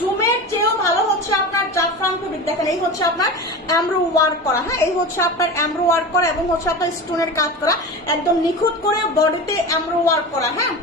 জুমের চেয়েও ভালো হচ্ছে আপনার জাফরান ফেব্রিক। দেখেন এই হচ্ছে আপনার এমব্রো ওয়ার্ক করা, হ্যাঁ এই হচ্ছে আপনার এমব্রো ওয়ার্ক করা এবং হচ্ছে আপনার স্টোনের কাজ করা, একদম নিখুঁত করে বডিতে এমব্রো ওয়ার্ক করা। হ্যাঁ,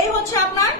এই হচ্ছে আপনার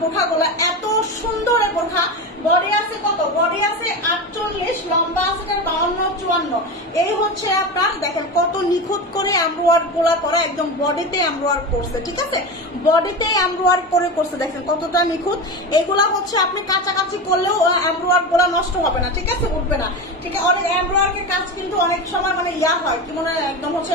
বোরখাগুলো, এত সুন্দর বোরখা। বডি আছে কত, বডি আছে 48, লম্বা আছে 52 54। এই হচ্ছে আপনার দেখেন কত নিখুঁত করে এমব্রোয়ার্ক গুলা করা, একদম বডিতে এমব্রোয়ার্ক করছে, ঠিক আছে? বডিতে এমব্রোয়ার্ক করে করছে, দেখেন কতটা নিখুঁত। এগুলা হচ্ছে আপনি কাছাকাছি করলেও এমব্রোয়ার্ক গুলা নষ্ট হবে না, ঠিক আছে, উঠবে না, ঠিক আছে? অনেক এমব্রোয়ার্কের কাজ কিন্তু অনেক সময় মানে ইয়া হয় কি মানে একদম হচ্ছে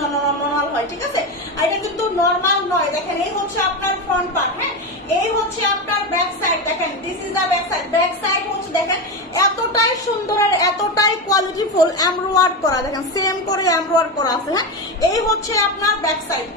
নর্মাল হয়, ঠিক আছে? আর এটা কিন্তু নর্মাল নয়। দেখেন এই হচ্ছে আপনার ফ্রন্ট পার্ট, হ্যাঁ এই হচ্ছে আপনার ব্যাক সাইড। দেখেন this is the back side. Back side হচ্ছে দেখেন এতটাই সুন্দর আর এতটাই কোয়ালিটিফুল এমব্রোয়ার্ক করা, দেখেন সেম করে এমব্রোয়ার্ক করা আছে। হ্যাঁ, এই হচ্ছে আপনার ব্যাক সাইড,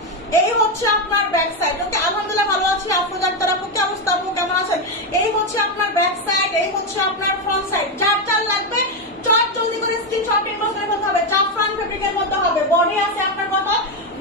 এই হচ্ছে আপনার ব্যাক সাইড। ওকে, আলহামদুলিল্লাহ ভালো আছি। আপনাদের তারা কি অবস্থা, আপু কেমন আছেন? এই হচ্ছে আপনার ব্যাক সাইড, এই হচ্ছে আপনার ফ্রন্ট সাইড। যার যার লাগবে চট জলদি করে স্ক্রিনশট নিয়ে বসে করতে হবে। জাফরান ফেব্রিকের মধ্যে হবে। বডি আছে আপনার কত,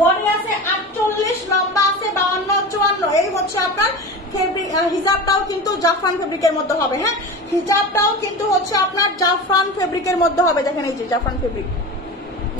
বডি আছে 48, লম্বা আছে 52 54। এই হচ্ছে আপনার ফেব্রিক। হিজাবটাও কিন্তু জাফরান ফেব্রিকের মধ্যে হবে। হ্যাঁ, হিজাবটাও কিন্তু হচ্ছে আপনার জাফরান ফেব্রিকের মধ্যে হবে। দেখেন এই যে জাফরান ফেব্রিক,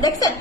দেখছেন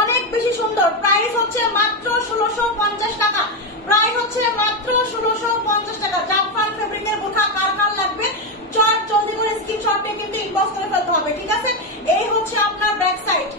অনেক বেশি সুন্দর। প্রাইস হচ্ছে মাত্র 1650 টাকা। প্রাইস হচ্ছে মাত্র 1650 টাকা। জাফরান ফেব্রিকের বোরখা কার কার লাগবে চট জলদি করে স্ক্রিনশট নিয়ে কিন্তু ইনবক্স করে ফেলতে হবে, ঠিক আছে? এই হচ্ছে আপনার ব্যাক সাইড,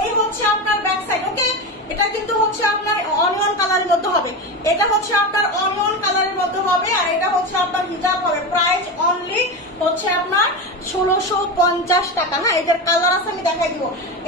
এই হচ্ছে আপনার ব্যাক সাইড। ওকে, এটা কিন্তু হচ্ছে আপনার অনিয়ন কালারের মধ্যে হবে, এটা হচ্ছে আপনার অনিয়ন কালারের মধ্যে হবে, আর এটা হচ্ছে আপনার হিজাব হবে। প্রাইস অনলি হচ্ছে আপনার 1650 টাকা। হ্যাঁ, এটার কালার আছে আমি দেখাই দিব।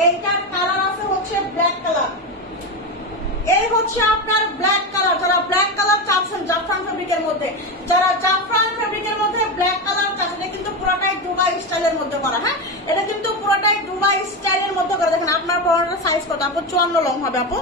এইটার কালার আছে হচ্ছে ব্ল্যাক কালার। এই হচ্ছে আপনার ব্ল্যাক কালার। যারা ব্ল্যাক কালার চাচ্ছেন জাফরান ফেব্রিকের মধ্যে, যারা জাফরান ফেব্রিকের মধ্যে ব্ল্যাক কালার চাচ্ছেন, এটা কিন্তু পুরোটাই দুবাই স্টাইলের মধ্যে করা। হ্যাঁ, এটা কিন্তু পুরোটাই দুবাই স্টাইলের মধ্যে করা। দেখেন আপনার বড়টার সাইজ কত আপু, 54 লং হবে আপু।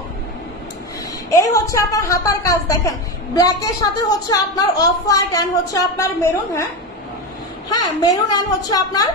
এই হচ্ছে আপনার হাতার কাজ। দেখেন ব্ল্যাকের সাথে হচ্ছে আপনার অফ হোয়াইট এন্ড হচ্ছে আপনার মেরুন। হ্যাঁ হ্যাঁ, মেরুন এন্ড হচ্ছে আপনার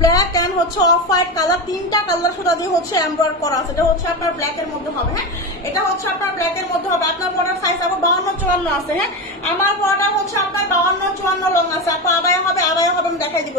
ব্ল্যাক এন্ড হচ্ছে অফ হোয়াইট কালার, তিনটা কালার সুতা দিয়ে হচ্ছে এমব্রয়েড করা আছে। এটা হচ্ছে আপনার ব্ল্যাক এর মধ্যে হবে। হ্যাঁ, এটা হচ্ছে আপনার ব্ল্যাক এর মধ্যে হবে। আপনার বর্ডার সাইজ আবার 52 54 আছে। হ্যাঁ, আমার বর্ডার হচ্ছে আপনার 52 54 লং আছে। আপনার আবায়া হবে, আবায়া হবে আমি দেখাই দিব।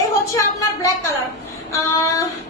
এই হচ্ছে আপনার ব্ল্যাক কালার।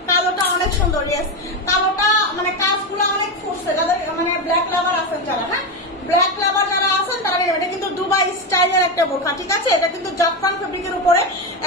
কালোটা অনেক সুন্দর। ইয়েস, কালোটা মানে কাজগুলো অনেক ফুটছে। যাদের মানে ব্ল্যাক লাভার আছেন যারা, হ্যাঁ ব্ল্যাক লাভার যারা আছেন তারা এটা কিন্তু দুবাই স্টাইলের একটা বোরখা, ঠিক আছে? এটা কিন্তু জাফরান ফেব্রিকের উপরে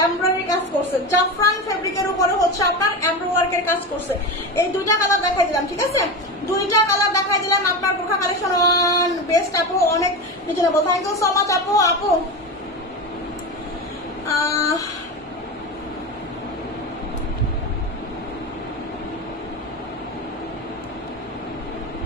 এমব্রয়ডারি কাজ করছে। জাফরান ফেব্রিকের উপরে হচ্ছে আপনার এমব্রয়ডারির কাজ করছে। এই দুইটা কালার দেখাই দিলাম, ঠিক আছে? দুইটা কালার দেখাই দিলাম। আপনার বোরখা কালেকশন বেস্ট আপু, অনেক reasonable. Thank you so much আপু। আপু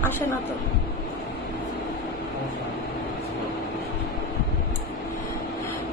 আসে না তো।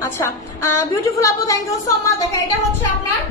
আচ্ছা, বিউটিফুল আপু, থ্যাংক ইউ সো মাচ। দেখেন এটা হচ্ছে আপনার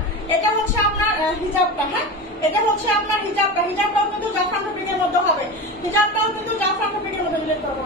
হিজাবটা। হ্যাঁ, এটা হচ্ছে আপনার হিজাবটা। হিজাবটাও কিন্তু জাফরান ফেব্রিকের মধ্যে হবে। হিজাবটাও কিন্তু জাফরান ফেব্রিকের মধ্যে উল্লেখ করবো।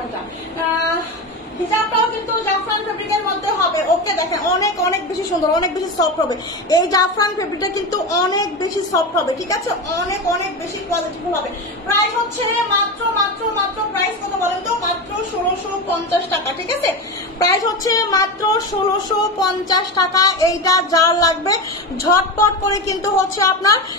হিজাবটাও কিন্তু জাফরান ফেব্রিকের মধ্যে হবে। ওকে, দেখেন অনেক অনেক বেশি সুন্দর, অনেক বেশি সফট হবে। এই জাফরান ফেব্রিকটা কিন্তু অনেক বেশি সফট হবে, ঠিক আছে? অনেক অনেক বেশি কোয়ালিটিফুল হবে। প্রাইস হচ্ছে মাত্র মাত্র মাত্র প্রাইস কত বলেন তো? মাত্র 1650 টাকা, ঠিক আছে? প্রাইস হচ্ছে মাত্র 1650 টাকা। এইটা যার লাগবে ঝটপট করে কিন্তু হচ্ছে আপনার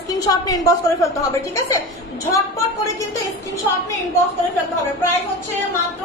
স্ক্রিনশট নিয়ে ইনবক্স করে ফেলতে হবে, ঠিক আছে? ঝটপট করে কিন্তু স্ক্রিনশট নিয়ে ইনবক্স করে ফেলতে হবে। প্রাইস হচ্ছে মাত্র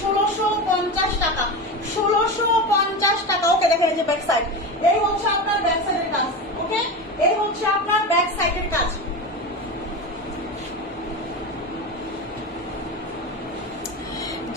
1650 টাকা। 1650 টাকা। ওকে, দেখেন এই যে ব্যাক সাইড। এই হচ্ছে আপনার ব্যাক সাইডের কাজ। ওকে, এই হচ্ছে আপনার ব্যাক সাইডের কাজ।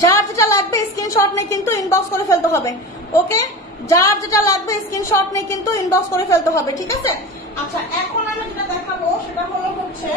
যার যেটা লাগবে স্ক্রিনশট নিয়ে কিন্তু ইনবক্স করে ফেলতে হবে। ওকে, যার যেটা লাগবে স্ক্রিনশট নিয়ে কিন্তু ইনবক্স করে ফেলতে হবে, ঠিক আছে? আচ্ছা, এখন আমি যেটা দেখাবো সেটা হলো হচ্ছে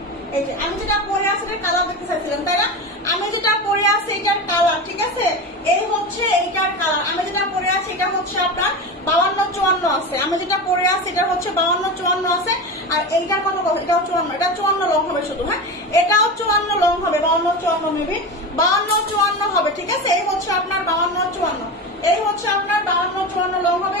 এই যে আমি যেটা পরে আছি এটার কালার দেখতে চাইছিলাম, তাই না? আমি যেটা পরে আছি এটার কালার, ঠিক আছে? এই হচ্ছে এইটার কালার। আমি যেটা পরে আছি এটা হচ্ছে আপনার 52-54 আছে। আমি যেটা পরে আছি এটা হচ্ছে 52-54 আছে। আর এইটার কত? এটাও 54, এটা 54 লং হবে শুধু। হ্যাঁ, এটাও 54 লং হবে, 52-54 মেবি 52-54 হবে। ঠিক আছে, এই হচ্ছে আপনার 52-54, এই হচ্ছে আপনার 52-54 লং হবে।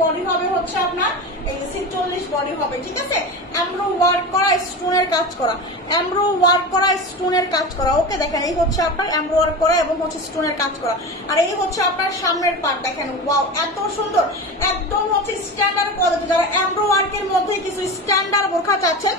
বডি হবে হচ্ছে আপনার এই 46 বডি হবে। ঠিক আছে, এমব্রো ওয়ার্ক করা, স্টোনের কাজ করা, এমব্রো ওয়ার্ক করা, স্টোনের কাজ করা। ওকে, দেখেন এই হচ্ছে আপনার এমব্রো ওয়ার্ক করা এবং হচ্ছে স্টোনের কাজ করা। আর এই হচ্ছে আপনার সামনের পার্ট, দেখেন ওয়াও এত সুন্দর, একদম হচ্ছে স্ট্যান্ডার্ড কোয়ালিটি। যারা এমব্রো ওয়ার্কের মধ্যে কিছু স্ট্যান্ডার্ড বোরখা চাচ্ছেন,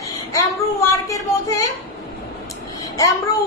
এমব্রো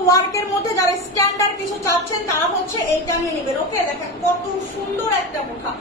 ওয়ার্কের মধ্যে যারা স্ট্যান্ডার্ড কিছু চাচ্ছেন তারা হচ্ছে এইটা নিয়ে নেবেন। ওকে, দেখেন কত সুন্দর একটা বোরখা,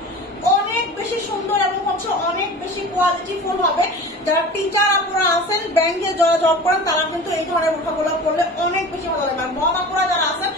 অনেক বেশি সুন্দর এবং হচ্ছে অনেক বেশি কোয়ালিটিফুল হবে। যারা টিচার আপনারা আছেন, ব্যাংকে যারা জব করেন, তারা কিন্তু এই ধরনের বোরখাগুলো পরলে অনেক বেশি ভালো লাগবে। মম আপুরা যারা আছেন,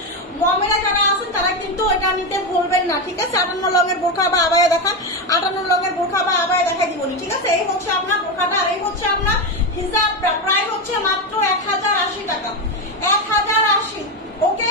মমেরা যারা আছেন, তারা কিন্তু এটা নিতে ভুলবেন না। ঠিক আছে, 58 লঙের বোরখা বা আবায়া দেখান, 58 লঙের বোরখা বা আবায়া দেখাই দিবনি। ঠিক আছে, এই হচ্ছে আপনার বোরখাটা। আর এই হচ্ছে আপনার হিজাবটা, প্রায় হচ্ছে মাত্র 1080 টাকা, 1080। ওকে,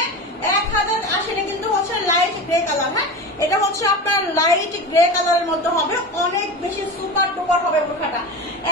1080 কিন্তু হচ্ছে লাইট গ্রে কালার। হ্যাঁ, এটা হচ্ছে আপনার লাইট গ্রে কালারের মধ্যে হবে, অনেক বেশি সুপার ডুপার হবে বোরখাটা।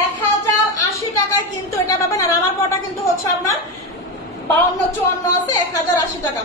1080 টাকায় কিন্তু এটা পাবেন। আর আমার পরটা কিন্তু হচ্ছে আপনার 52-54 আছে, 1080 টাকা।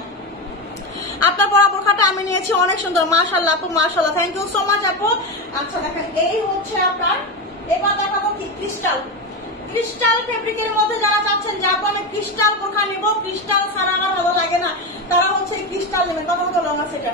আপনার পরা বোরখাটা আমি নিয়েছি, অনেক সুন্দর, মাশাআল্লাহ আপু, মাশাআল্লাহ, থ্যাংক ইউ সো মাচ আপু। আচ্ছা দেখেন, এই হচ্ছে আপনার, এবার দেখাবো কি ক্রিস্টাল, ক্রিস্টাল ফেব্রিকের মধ্যে যারা চাচ্ছেন যে আপু আমি ক্রিস্টাল বোরখা নিব, ক্রিস্টাল ছাড়া আমার ভালো লাগে না, তারা হচ্ছে ক্রিস্টাল নেবেন। কত কত লং আছে এটা?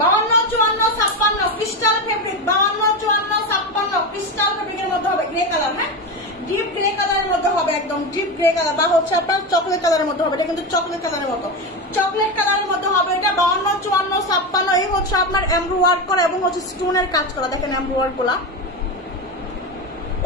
52-54-56 ক্রিস্টাল ফেব্রিক, 52-54-56 ক্রিস্টাল ফেব্রিকের মধ্যে হবে, গ্রে কালার। হ্যাঁ, ডিপ গ্রে কালারের মধ্যে হবে, একদম ডিপ গ্রে কালার বা হচ্ছে আপনার চকলেট কালারের মধ্যে হবে। এটা কিন্তু চকলেট কালারের মতো, চকলেট কালারের মধ্যে হবে এটা। 52-54-56 এই হচ্ছে আপনার এমব্রো ওয়ার্ক করা এবং হচ্ছে স্টোনের কাজ করা। দেখেন এমব্রো ওয়ার্ক গুলা।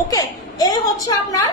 ওকে, এই হচ্ছে আপনার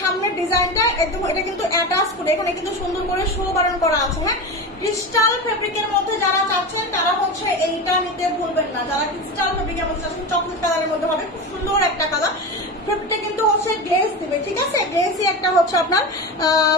সামনের ডিজাইনটা, একদম এটা কিন্তু অ্যাটাচ করে, এখানে কিন্তু সুন্দর করে শো বারণ করা আছে। হ্যাঁ, ক্রিস্টাল ফেব্রিকের মধ্যে যারা চাচ্ছেন তারা হচ্ছে এইটা নিতে ভুলবেন না। যারা ক্রিস্টাল ফেব্রিকের মধ্যে চাচ্ছেন, চকলেট কালারের মধ্যে হবে, খুব সুন্দর একটা কালার। ফেব্রিকটা কিন্তু হচ্ছে গ্লেজ দিবে। ঠিক আছে, গ্লেজই একটা হচ্ছে আপনার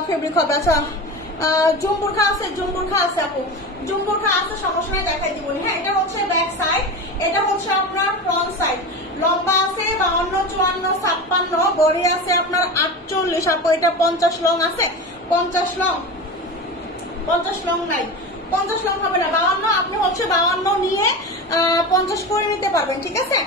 ফেব্রিক হবে। আচ্ছা, জুম বোরখা আছে, জুম বোরখা আছে আপু, জুম বোরখা আছে, সমস্যা নেই, দেখাই দিব। হ্যাঁ, এটা হচ্ছে ব্যাক সাইড, এটা হচ্ছে আপনার ফ্রন্ট সাইড। লম্বা আছে 52-54-56, বডি আছে আপনার 48 আপু। এটা 50 লং আছে, 50 লং, 50 লং নাই, 50 লং হবে না, 52। আপনি হচ্ছে 52 নিয়ে 50 করে নিতে পারবেন। ঠিক আছে,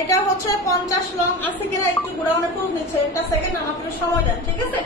এটা হচ্ছে 50 লং আছে কিনা একটু গোডাউনে খোঁজ নিচ্ছে, একটা সেকেন্ড আমাদের সময় দেন। ঠিক আছে,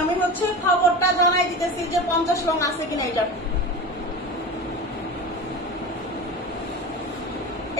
আমি হচ্ছে খবরটা জানাই দিতেছি যে 50 লং আছে কিনা এটা।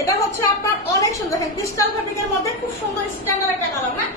এটা হচ্ছে আপনার অনেক সুন্দর, দেখেন ক্রিস্টাল ফেব্রিকের মধ্যে খুব সুন্দর স্ট্যান্ডার্ড একটা কালার। হ্যাঁ,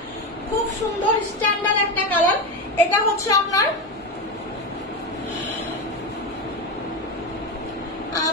খুব সুন্দর স্ট্যান্ডার্ড একটা কালার। এটা হচ্ছে আপনার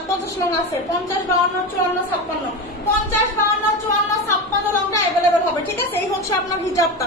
50 লং আছে, 50-52-54-56, 50-52-54-56 লংটা অ্যাভেলেবেল হবে। ঠিক আছে, এই হচ্ছে আপনার হিজাবটা,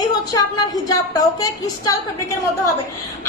এই হচ্ছে আপনার হিজাবটা। ওকে, ক্রিস্টাল ফেব্রিকের মধ্যে হবে।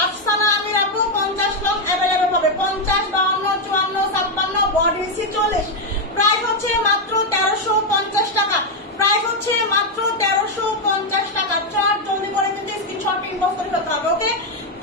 আফসানা আমির আপু 50 লং অ্যাভেলেবেল হবে, 50-52-54-56, বডি 46, প্রাইস হচ্ছে মাত্র 1350 টাকা, প্রাইস হচ্ছে মাত্র 1350 টাকা। চট জলদি করে কিন্তু স্ক্রিনশট ইনবক্স করে ফেলতে হবে। ওকে,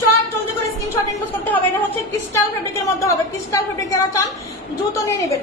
চট জলদি করে স্ক্রিনশট ইনবক্স করতে হবে। এটা হচ্ছে ক্রিস্টাল ফেব্রিকের মধ্যে হবে, ক্রিস্টাল ফেব্রিক যারা চান দ্রুত নিয়ে নেবেন।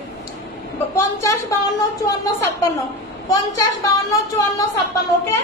50-52-54-56, 50-52-54-56। ওকে,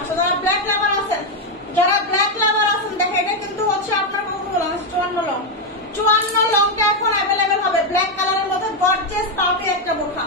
আচ্ছা, যারা ব্ল্যাক লাভার আছেন, যারা ব্ল্যাক লাভার আছেন, দেখেন এটা কিন্তু হচ্ছে আপনার কত লং? 54 লং, 54 লংটা এখন অ্যাভেলেবেল হবে। ব্ল্যাক কালারের মধ্যে গর্জিয়াস পার্টি একটা বোরখা,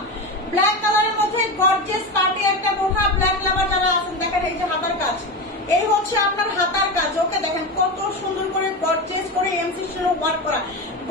ব্ল্যাক কালারের মধ্যে গর্জিয়াস পার্টি একটা বোরখা। ব্ল্যাক লাভার যারা আছেন, দেখেন এই যে হাতার কাজ, এই হচ্ছে আপনার হাতার কাজ। ওকে, দেখেন কত সুন্দর করে গর্জিয়াস করে এমসি স্টোন ওয়ার্ক করা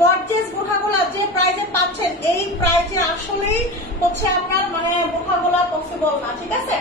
গর্জিয়াস বোরখাগুলা যে প্রাইসে পাচ্ছেন, এই প্রাইসে আসলেই হচ্ছে আপনার মানে বোরখাগুলা পসিবল না। ঠিক আছে,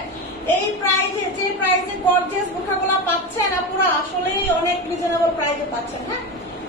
এই প্রাইসে যে প্রাইসে গর্জিয়াস বোরখাগুলা পাচ্ছেন আপনারা আসলেই অনেক রিজনেবল প্রাইসে পাচ্ছেন। হ্যাঁ,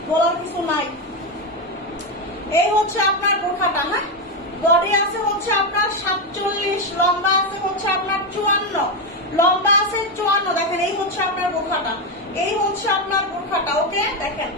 বলার কিছু নাই। এই হচ্ছে আপনার বোরখাটা। হ্যাঁ, বডি আছে হচ্ছে আপনার 47, লম্বা আছে হচ্ছে আপনার 54, লম্বা আছে 54। দেখেন এই হচ্ছে আপনার বোরখাটা, এই হচ্ছে আপনার বোরখাটা। ওকে, দেখেন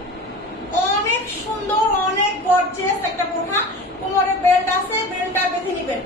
অনেক সুন্দর, অনেক গর্জিয়াস একটা বোরখা। কোমরে বেল্ট আছে, বেল্টটা বেঁধে নিবেন।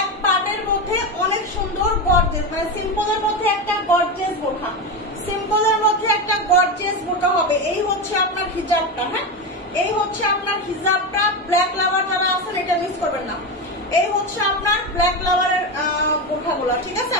এক পার্টের মধ্যে অনেক সুন্দর গর্জিয়াস, মানে সিম্পলের মধ্যে একটা গর্জিয়াস বোরখা, সিম্পলের মধ্যে একটা গর্জিয়াস বোরকা হবে। এই হচ্ছে আপনার হিজাবটা, হ্যাঁ এই হচ্ছে আপনার হিজাবটা। ব্ল্যাক লাভার যারা আছেন এটা মিস করবেন না। এই হচ্ছে আপনার ব্ল্যাক লাভারের বোরকাগুলো, ঠিক আছে।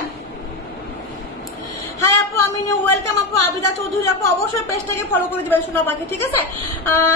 হ্যাঁ আপু আমি নিউ ওয়েলকাম আপু আবিদা চৌধুরী আপু, অবশ্যই পেজটাকে ফলো করে দিবেন সোনা পাখি, ঠিক আছে।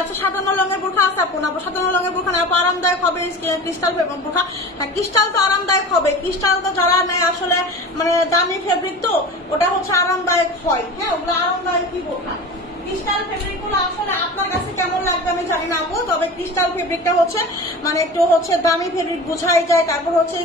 আচ্ছা 57 লঙের বোরখা আছে আপু না? 57 লঙের বোরখা না আপু, আরামদায়ক হবে ক্রিস্টাল বোরখা। হ্যাঁ ক্রিস্টাল তো আরামদায়ক হবে, ক্রিস্টাল তো যারা নেয় আসলে মানে দামি ফেব্রিক তো ওটা হচ্ছে আরামদায়ক হয়, হ্যাঁ ওগুলো আরামদায়ক কি বোরখা। ক্রিস্টাল ফেব্রিক গুলো আসলে আপনার কাছে কেমন লাগবে আমি জানি না আপু, তবে ক্রিস্টাল ফেব্রিকটা হচ্ছে মানে একটু হচ্ছে দামি ফেব্রিক বোঝাই যায়, তারপর হচ্ছে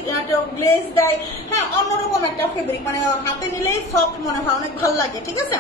গ্লেজ দেয়, হ্যাঁ অন্যরকম একটা ফেব্রিক, মানে হাতে নিলেই সফট মনে হয়, অনেক ভালো লাগে, ঠিক আছে।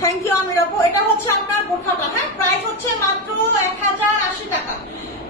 থ্যাংক ইউ আমির আপু। এটা হচ্ছে আপনার বোরখাটা, হ্যাঁ প্রাইস হচ্ছে মাত্র 1080 টাকা,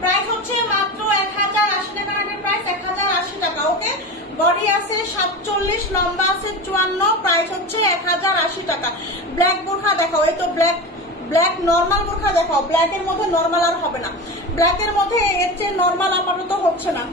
প্রাইস হচ্ছে মাত্র 1080 টাকা, প্রাইস 1080 টাকা। ওকে বডি আছে 47, লম্বা আছে 54, প্রাইস হচ্ছে 1080 টাকা। ব্ল্যাক বোরখা দেখাও, এই তো ব্ল্যাক নর্মাল বোরখা দেখাও। ব্ল্যাকের মধ্যে নর্মাল আর হবে না, ব্ল্যাকের মধ্যে এর চেয়ে নর্মাল আপাতত হচ্ছে না,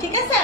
ঠিক আছে।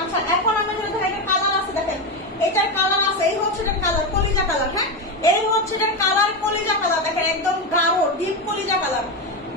আচ্ছা এখন আমি যদি এটা কালার আছে দেখেন, এটার কালার আছে, এই হচ্ছে এটা কালার কলিজা কালার, হ্যাঁ এই হচ্ছে এটা কালার কলিজা কালার, দেখেন একদম গাঢ় ডিপ কলিজা কালার,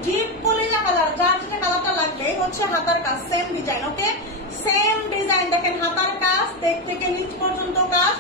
ডিপ কলিজা কালার, যার যেটা কালারটা লাগবে। এই হচ্ছে হাতার কাজ, সেম ডিজাইন, ওকে সেম ডিজাইন, দেখেন হাতার কাজ থেকে নিচ পর্যন্ত কাজ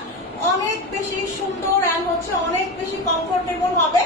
অনেক বেশি সুন্দর এন্ড হচ্ছে অনেক বেশি কমফোর্টেবল হবে,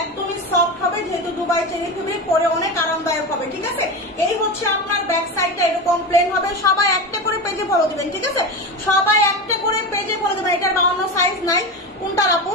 একদমই সফট হবে, যেহেতু দুবাই চেরি ফেব্রিক পরে অনেক আরামদায়ক হবে, ঠিক আছে। এই হচ্ছে আপনার ব্যাক সাইডটা এরকম প্লেন হবে। সবাই একটা করে পেজে ফলো দিবেন, ঠিক আছে, সবাই একটা করে পেজে ফলো দিবেন। এটার 52 সাইজ নাই, কোনটার আপু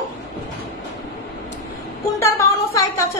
কোনটার 52 সাইজ আছে?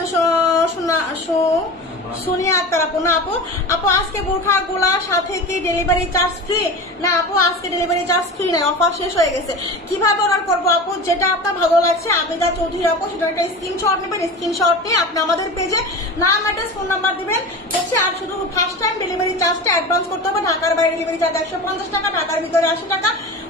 সোনিয়া আক্তার আপু না আপু, আপু আজকে বোরখা গুলার সাথে কি ডেলিভারি চার্জ ফ্রি? না আপু আজকে ডেলিভারি চার্জ ফ্রি নাই, অফার শেষ হয়ে গেছে। কিভাবে অর্ডার করবো আপু? যেটা আপনার ভালো লাগছে আবিদা চৌধুরী আপু সেটা একটা স্ক্রিনশট নেবেন, স্ক্রিনশট নিয়ে আপনি আমাদের পেজে নাম অ্যাড্রেস ফোন নাম্বার দিবেন হচ্ছে। আর শুধু ফার্স্ট টাইম ডেলিভারি চার্জটা অ্যাডভান্স করতে হবে, ঢাকার বাইরে ডেলিভারি চার্জ 150 টাকা, ঢাকার ভিতরে 80 টাকা।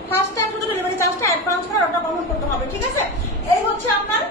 ফার্স্ট টাইম শুধু ডেলিভারি চার্জটা অ্যাডভান্স করে অর্ডার কনফার্ম করতে হবে, ঠিক আছে। এই হচ্ছে আপনার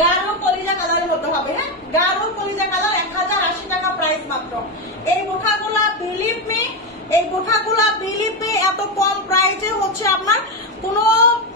গাঢ় কলিজা কালারের মধ্যে হবে, হ্যাঁ গাঢ় কলিজা কালার, 1080 টাকা প্রাইস মাত্র। এই বোরখাগুলা বিলিভ মি, এই বোরখাগুলা বিলিভ মি এত কম প্রাইসে হচ্ছে আপনার কোনো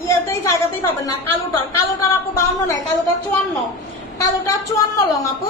ইয়েতেই জায়গাতেই পাবেন না। কালোটার আপু 52 নাই, কালোটা 54 লং আপু,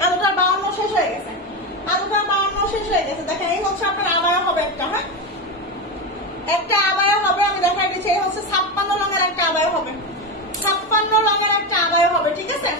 কালোটার 52 শেষ হয়ে গেছে, কালোটার 52 শেষ হয়ে গেছে। দেখেন এই হচ্ছে আপনার আবায়া হবে একটা, হ্যাঁ একটা আবায়া হবে, আমি দেখাই দিচ্ছি। এই হচ্ছে 56 লঙের একটা আবায়া হবে, 56 লঙের একটা আবায়া হবে, ঠিক আছে।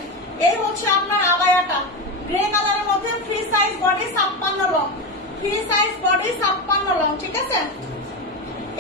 এই হচ্ছে আপনার আবায়াটা গ্রে কালারের মধ্যে, free size body 56 long, free size body 56 long, ঠিক আছে।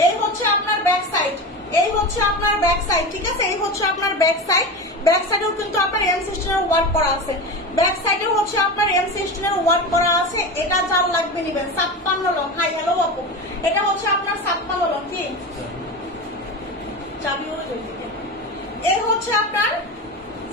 এই হচ্ছে আপনার ব্যাক সাইড, এই হচ্ছে আপনার ব্যাক সাইড, ঠিক আছে। এই হচ্ছে আপনার ব্যাক সাইড, ব্যাক সাইডেও কিন্তু আপনার এম সিস্টেমের ওয়ার্ক করা আছে, ব্যাক সাইডেও হচ্ছে আপনার এম সিস্টেমের ওয়ার্ক করা আছে। এটা যার লাগবে নিবেন, 56 লং। হাই হ্যালো আপু, এটা হচ্ছে আপনার 56 লং, কি চাবি এই হচ্ছে আপনার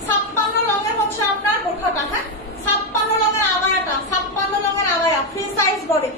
56 লঙের হচ্ছে আপনার বোরখাটা, হ্যাঁ 56 লঙের আবায়াটা, 56 লঙের আবায়া ফ্রি সাইজ বডি,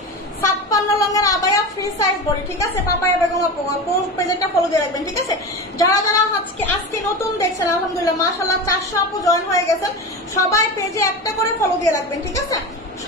56 লঙের আবায়া ফ্রি সাইজ বডি, ঠিক আছে। পাপায়া বেগম আপু পেজটা ফলো দিয়ে রাখবেন, ঠিক আছে। যারা যারা আজকে নতুন দেখছেন আলহামদুলিল্লাহ মাশাআল্লাহ 400 আপু জয়েন হয়ে গেছেন, সবাই পেজে একটা করে ফলো দিয়ে রাখবেন, ঠিক আছে।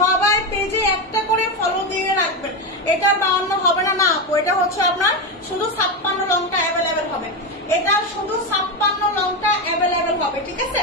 সবাই পেজে একটা করে ফলো দিয়ে রাখবেন। এটা 52 হবে না, না আপু এটা হচ্ছে আপনার শুধু 56 লংটা অ্যাভেলেবেল হবে, এটা শুধু 56 লংটা অ্যাভেলেবেল হবে, ঠিক আছে।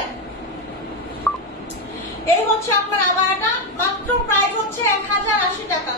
এই হচ্ছে আপনার আবায়াটা, মাত্র প্রাইস হচ্ছে 1080 টাকা,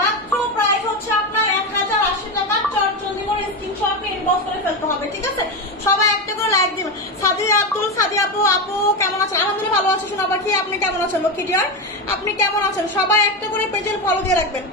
মাত্র প্রাইস হচ্ছে আপনার 1080 টাকা। জলদি করে স্ক্রিনশট নিয়ে ইনবক্স করে ফেলতে হবে, ঠিক আছে। সবাই একটা করে লাইক দিবেন। সাদিয়া আব্দুল, সাদিয়া আপু, আপু কেমন আছেন? আলহামদুলিল্লাহ ভালো আছি সোনা পাখি, আপনি কেমন আছেন? লক্ষ্মী ডিয়ার আপনি কেমন আছেন? সবাই একটা করে পেজের ফলো দিয়ে রাখবেন।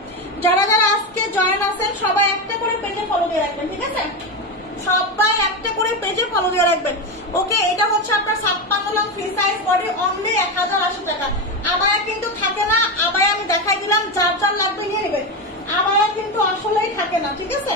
যারা যারা আজকে জয়েন আছেন সবাই একটা করে পেজে ফলো দিয়ে রাখবেন, ঠিক আছে। সবাই একটা করে পেজে ফলো দিয়ে রাখবেন, ওকে। এটা হচ্ছে আপনার 56 long free size body, only 1080 টাকা। আবায়া কিন্তু থাকে না, আবায়া আমি দেখাই দিলাম, যার যার লাগবে নিয়ে নেবেন। আবায়া কিন্তু আসলেই থাকে না, ঠিক আছে,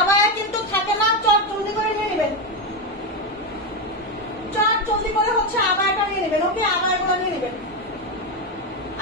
আবায়া কিন্তু থাকে না। চট জলদি করে নিয়ে নেবেন, চট জলদি করে হচ্ছে আবায়াটা নিয়ে নেবেন, ওকে আবায়াগুলো নিয়ে নেবেন।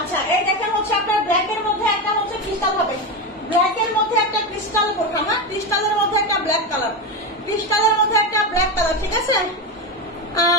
আচ্ছা এই দেখেন হচ্ছে আপনার ব্ল্যাকের মধ্যে একটা হচ্ছে ক্রিস্টাল হবে, ব্ল্যাকের মধ্যে একটা ক্রিস্টাল বোরখা, হ্যাঁ ক্রিস্টালের মধ্যে একটা ব্ল্যাক কালার, ক্রিস্টালের মধ্যে একটা ব্ল্যাক কালার, ঠিক আছে।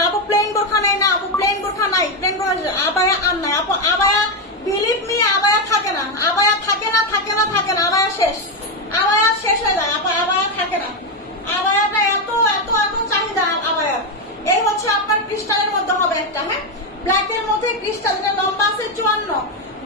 আপু প্লেন বোরখা নাই, না আপু প্লেন বোরখা নাই, প্লেন বোরখা আবায়া আর নাই আপু। আবায়া বিলিভ মি আবায়া থাকে না, আবায়া থাকে না, থাকে না, থাকে না, আবায়া শেষ, আবায়া শেষ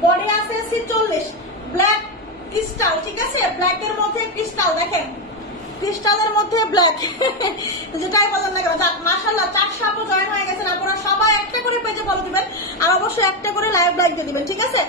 বডি আছে 46, ব্ল্যাক ক্রিস্টাল, ঠিক আছে, ব্ল্যাকের মধ্যে ক্রিস্টাল, দেখেন ক্রিস্টালের মধ্যে ব্ল্যাক যেটাই বলেন না কেন। মাশাআল্লাহ 400 আপু জয়েন হয়ে গেছেন। আপনারা সবাই একটা করে পেজে ফলো দিবেন আর অবশ্যই একটা করে লাইভ দিয়ে দিবেন, ঠিক আছে।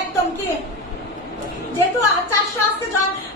একদম কি যেহেতু 400 আজকে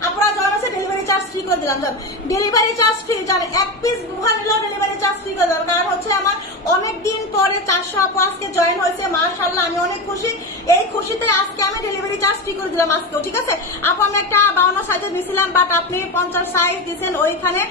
আপনারা জয়েন হচ্ছে, ডেলিভারি চার্জ ফ্রি করে দিলাম। জান ডেলিভারি চার্জ ফ্রি, জান এক পিস বুহা নিলেও ডেলিভারি চার্জ ফ্রি করে দিলাম। কারণ হচ্ছে আমার অনেকদিন পরে 400 আপু আজকে জয়েন হয়েছে, মাশাআল্লাহ আমি অনেক খুশি। এই খুশিতে আজকে আমি ডেলিভারি চার্জ ফ্রি করে দিলাম আজকেও, ঠিক আছে। আপু আমি একটা 52 সাইজে দিয়েছিলাম, বাট আপনি 50 সাইজ দিয়েছেন, ওইখানে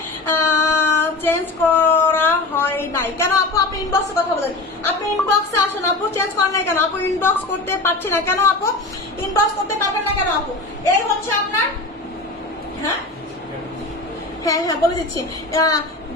চেঞ্জ করা হয় নাই কেন আপু? আপনি ইনবক্সে কথা বলেন, আপনি ইনবক্সে আসেন আপু। চেঞ্জ করেন নাই কেন আপু? ইনবক্স করতে পারছি না কেন আপু? ইনবক্স করতে পারবেন না কেন আপু? এই হচ্ছে আপনার, হ্যাঁ হ্যাঁ হ্যাঁ বলে দিচ্ছি।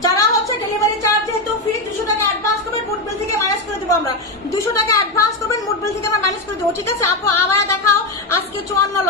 যারা হচ্ছে ডেলিভারি চার্জ যেহেতু ফ্রি, 200 টাকা অ্যাডভান্স করবেন, মুড বিল থেকে মাইনাস করে দেবো আমরা। 200 টাকা অ্যাডভান্স করবেন, মুড বিল থেকে আমরা মাইনাস করে দেবো, ঠিক আছে আপু। আবায়া দেখাও আজকে 54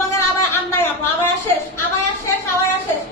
লঙের আবায়া আর নাই আপু, আবায়া শেষ, আবায়া শেষ, আবায়া শেষ।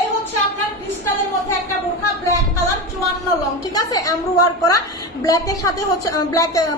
এই হচ্ছে আপনার ক্রিস্টালের মধ্যে একটা বোরখা, ব্ল্যাক কালার, 54 লং, ঠিক আছে, এমব্রো ওয়ার্ক করা, ব্ল্যাকের সাথে হচ্ছে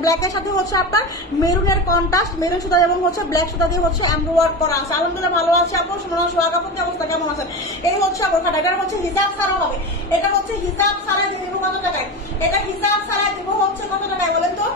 ব্ল্যাকের সাথে হচ্ছে আপনার মেরুনের কন্ট্রাস্ট, মেরুন সুতা এবং হচ্ছে ব্ল্যাক সুতা দিয়ে হচ্ছে এমব্রো ওয়ার্ক করা আছে। আলহামদুলিল্লাহ ভালো আছে আপু। সোহাগ আপু কি অবস্থা, কেমন আছে? এই হচ্ছে বোরখাটা, এটা হচ্ছে হিজাব ছাড়া হবে, এটা হচ্ছে হিজাব ছাড়া দিব কত টাকায়? এটা হিজাব ছাড়া দিব হচ্ছে কত টাকায় বলেন তো?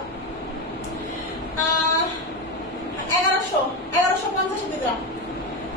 1150 দিলাম।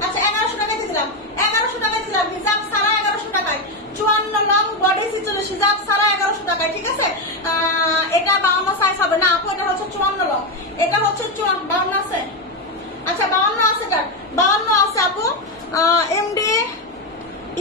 আচ্ছা 1100 টাকায় দিলাম, 1100 টাকায় দিলাম, হিজাব ছাড়া 1100 টাকায়। 54 লং বডি 46, হিজাব ছাড়া 1100 টাকায়, ঠিক আছে। এটা 52 সাইজ হবে না আপু, এটা হচ্ছে 54 লং, এটা হচ্ছে 52 আছে। আচ্ছা 52 আছে, কার 52 আছে আপু। এমডি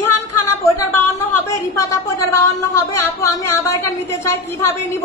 ইহান খান আপু এটার 52 হবে, রিফাত আপু এটার 52 হবে। আপু আমি আবায়াটা নিতে চাই, কিভাবে নিব?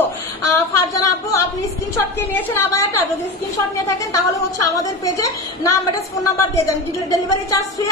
ফারজানা আপু আপনি স্ক্রিনশট কে নিয়েছেন আবায়াটা? যদি স্ক্রিনশট নিয়ে থাকেন তাহলে হচ্ছে আমাদের পেজে নাম, অ্যাড্রেস, ফোন নাম্বার দিয়ে দেন। ডেলিভারি চার্জ ফ্রি,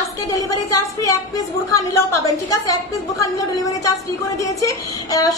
আজকে ডেলিভারি চার্জ ফ্রি। এক পিস বোরখা নিলেও পাবেন, ঠিক আছে, এক পিস বোরখা নিলেও ডেলিভারি চার্জ ফ্রি করে দিয়েছি।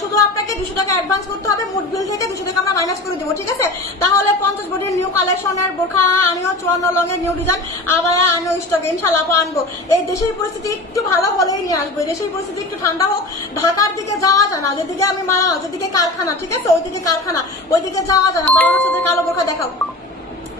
শুধু আপনাকে 200 টাকা অ্যাডভান্স করতে হবে, মুড বিল থেকে 200 টাকা আমরা মাইনাস করে দেবো, ঠিক আছে। তাহলে 50 বডির নিউ কালেকশনের বোরখা আনিও, 54 লঙের নিউ ডিজাইন আবায়া আনিও স্টকে, ইনশাআল্লাহ আপু আনবো। এই দেশের পরিস্থিতি একটু ভালো হলেই নিয়ে আসবো, দেশের পরিস্থিতি একটু ঠান্ডা হোক। ঢাকার দিকে যাওয়া যায় না, যেদিকে আমি যেদিকে কারখানা, ঠিক আছে, ওইদিকে কারখানা, ওইদিকে যাওয়া যায় না। 52 সাইজের কালো বোরখা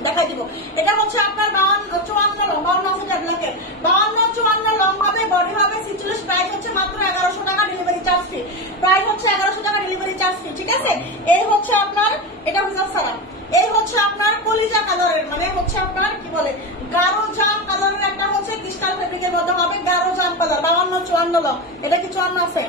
দেখাই দিব। এটা হচ্ছে আপনার 54 লং, 52 আছে ব্ল্যাকের, 52-54 লং হবে, বডি হবে 46, প্রাইস হচ্ছে মাত্র 1100 টাকা, ডেলিভারি চার্জ ফ্রি। প্রাইস হচ্ছে 1100 টাকা, ডেলিভারি চার্জ ফ্রি, ঠিক আছে। এই হচ্ছে আপনার, এটা হিজাব ছাড়া। এই হচ্ছে আপনার কলিজা কালারের, মানে হচ্ছে আপনার কি বলে গাঢ় জাম কালারের একটা হচ্ছে ক্রিস্টাল ফেব্রিকের মধ্যে হবে, গাঢ় জাম কালার, 52-54 লং। এটা কি 54 আছে?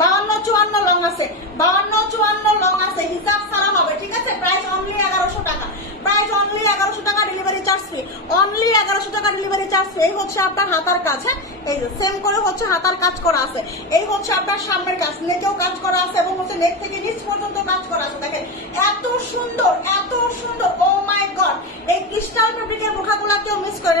52-54 লং আছে, 52-54 লং আছে, হিসাব ছাড়া হবে, ঠিক আছে। প্রাইস অনলি 1100 টাকা, প্রাইস অনলি 1100 টাকা, ডেলিভারি চার্জ ফ্রি, অনলি 1100 টাকা, ডেলিভারি চার্জ ফ্রি। এই হচ্ছে আপনার হাতার কাজ, হ্যাঁ এই যে সেম করে হচ্ছে হাতার কাজ করা আছে। এই হচ্ছে আপনার সামনের কাজ, নেকেও কাজ করা আছে এবং হচ্ছে নেক থেকে নিচ পর্যন্ত কাজ করা আছে। দেখেন এত সুন্দর, এত সুন্দর, ও মাই গড। এই ক্রিস্টাল ফেব্রিকের বোরখাগুলা কেউ মিস করে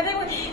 না।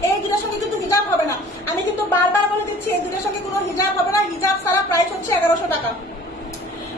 এই দুটার সঙ্গে কিন্তু হিজাব হবে না, আমি কিন্তু বারবার বলে দিচ্ছি, এই দুটার সঙ্গে কোনো হিজাব হবে না। হিজাব ছাড়া প্রাইস হচ্ছে 1100 টাকা,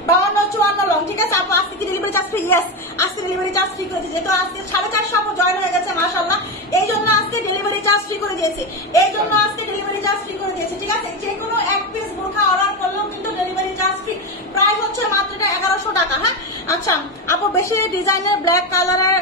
52-54 লং, ঠিক আছে আপু। আজকে কি ডেলিভারি চার্জ ফ্রি? ইয়েস, আজকে ডেলিভারি চার্জ ফ্রি করেছি, যেহেতু আজকে 450 আপু জয়েন হয়ে গেছে, মাশাআল্লাহ, এই জন্য আজকে ডেলিভারি চার্জ ফ্রি করে দিয়েছি, এই জন্য আজকে ডেলিভারি চার্জ ফ্রি করে দিয়েছি, ঠিক আছে। যে কোনো এক পিস বোরখা অর্ডার করলেও কিন্তু ডেলিভারি চার্জ ফ্রি। প্রাইস হচ্ছে মাত্র 1100 টাকা, হ্যাঁ। আচ্ছা আপু বেশি ডিজাইনের ব্ল্যাক কালারের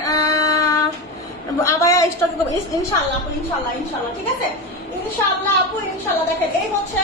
আবায়া স্টক ইনশাআল্লাহ আপু, ইনশাআল্লাহ, ইনশাআল্লাহ, ঠিক আছে, ইনশাআল্লাহ আপু, ইনশাআল্লাহ। দেখেন এই হচ্ছে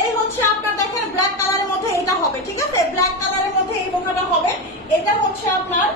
এই হচ্ছে আপনার দেখেন ব্ল্যাক কালারের মধ্যে এটা হবে, ঠিক আছে, ব্ল্যাক কালারের মধ্যে এই বোরখাটা হবে। এটা হচ্ছে আপনার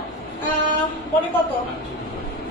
বডি কত?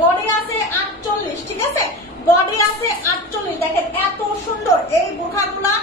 বডি আছে 48, ঠিক আছে, বডি আছে 48। দেখেন এত সুন্দর এই বোরখাগুলা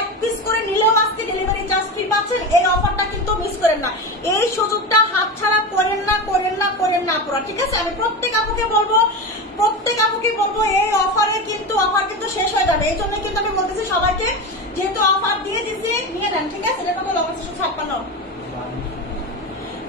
এক পিস করে নিলেও আজকে ডেলিভারি চার্জ ফ্রি পাচ্ছেন। এই অফারটা কিন্তু মিস করেন না, এই সুযোগটা হাতছাড়া করেন না, করেন না, করেন না পুরো, ঠিক আছে। আমি প্রত্যেক আপুকে বলবো, এই অফারে কিন্তু অফার কিন্তু শেষ হয়ে যাবে। এই জন্য কিন্তু আমি বলতেছি সবাইকে, যেহেতু অফার দিয়ে দিচ্ছি নিয়ে নেন, ঠিক আছে। এটা কত লং আছে? 56,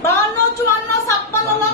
52-54-56 লং,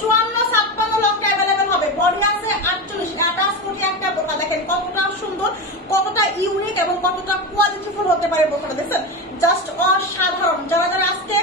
54-56 লংটা অ্যাভেলেবেল হবে। বডি আছে 48, অ্যাটাচ কোটি একটা বোরখা। দেখেন কতটা সুন্দর, কতটা ইউনিক এবং কতটা কোয়ালিটিফুল হতে পারে বোরখাটা, দেখছেন, জাস্ট অসাধারণ। যারা যারা আজকে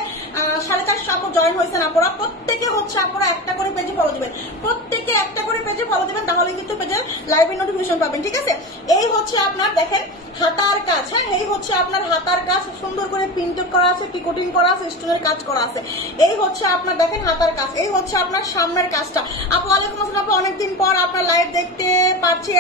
450 আপু জয়েন হয়েছেন আপনারা প্রত্যেকে হচ্ছে আপনারা একটা করে পেজে ফলো দিবেন, প্রত্যেকে একটা করে পেজে ফলো দিবেন, তাহলে কিন্তু পেজে লাইভের নোটিফিকেশন পাবেন, ঠিক আছে। এই হচ্ছে আপনার দেখেন হাতার কাজ। হ্যাঁ, এই হচ্ছে আপনার হাতার কাজ, সুন্দর করে প্রিন্টেড করা আছে, পিকোটিং করা আছে, স্টোনের কাজ করা আছে। এই হচ্ছে আপনার দেখেন হাতার কাজ। এই হচ্ছে আপনার সামনের কাজটা। আপু ওয়ালাইকুম আসসালাম। আপু অনেকদিন পর আপনার লাইভ দেখতে পাচ্ছি,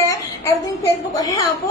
একদিন ফেসবুক। হ্যাঁ আপু,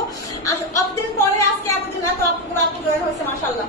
অনেকদিন পরে আজকে এতদিন এত আপু জয়েন হয়েছে, মাশাআল্লাহ।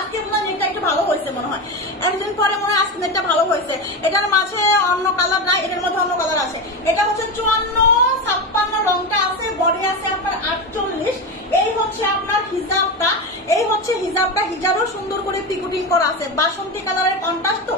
আজকে মনে হয় নেটটা একটু ভালো হয়েছে, মনে হয় একদিন পরে মনে হয় আজকে নেটটা ভালো হয়েছে। এটার মাঝে অন্য কালার নাই, এটার মধ্যে অন্য কালার আছে। এটা হচ্ছে 54-56 রংটা আছে, বডি আছে আপনার 48। এই হচ্ছে আপনার হিজাবটা, এই হচ্ছে হিজাবটা, হিজাবও সুন্দর করে পিকুটিং করা আছে। বাসন্তী কালারের কন্ট্রাস্ট তো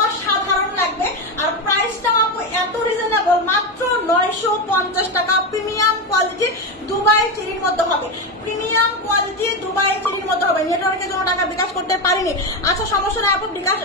অসাধারণ লাগবে। আর প্রাইসটা আপু এত রিজনেবল, মাত্র 950 টাকা। প্রিমিয়াম কোয়ালিটি দুবাই চেরির মধ্যে হবে, প্রিমিয়াম কোয়ালিটি দুবাই চেরির মধ্যে হবে। নেটওয়ার্কের জন্য টাকা বিকাশ করতে পারিনি, আচ্ছা সমস্যা নাই আপু, বিকাশ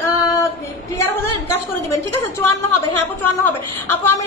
ক্লিয়ার হলে বিকাশ করে দিবেন, ঠিক আছে? 54 হবে। হ্যাঁ আপু 54 হবে। আপু আমি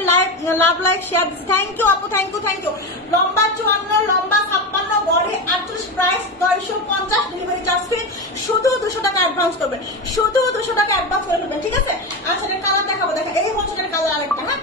love like share, thank you আপু, থ্যাংক ইউ থ্যাংক ইউ। লম্বা 54, লম্বা 56, body 48, price 950, delivery charge free. শুধু 200 টাকা অ্যাডভান্স করবেন, শুধু 200 টাকা অ্যাডভান্স করে দেবেন, ঠিক আছে? আচ্ছা এটা কালার দেখাবো, দেখেন এই হচ্ছে এটার কালার আরেকটা। হ্যাঁ,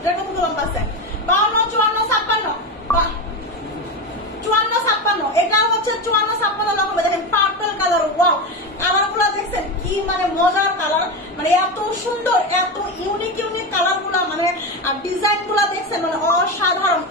এটা কত লম্বা আছে? 52, 54, 56, 54-56। এটা হচ্ছে 54-56 লং হবে। দেখেন পার্পল কালার, ওয়াও, কালার গুলা দেখছেন কি মানে মজার কালার, মানে এত সুন্দর, এত ইউনিক ইউনিক কালার গুলা, মানে ডিজাইন গুলা দেখছেন মানে অসাধারণ।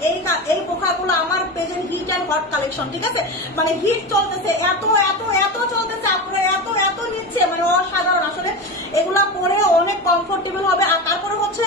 এই পোকাগুলো আমার পেজের হিট অ্যান্ড হট কালেকশন, ঠিক আছে? মানে হিট চলতেছে, এত এত এত চলতেছে, আপনারা এত এত নিচ্ছে, মানে অসাধারণ। আসলে এগুলা পরে অনেক কমফোর্টেবল হবে। আর তারপরে হচ্ছে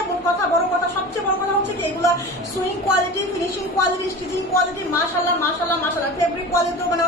বড় কথা, সবচেয়ে বড় কথা হচ্ছে কি এগুলা swing quality, finishing quality, stitching quality মাশাআল্লাহ মাশাআল্লাহ মাশাআল্লাহ। ফেব্রিক কোয়ালিটি তো মানে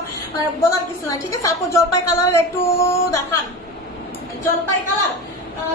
বলার কিছু নাই, ঠিক আছে? আপু জলপাই কালার একটু দেখান, জলপাই কালার,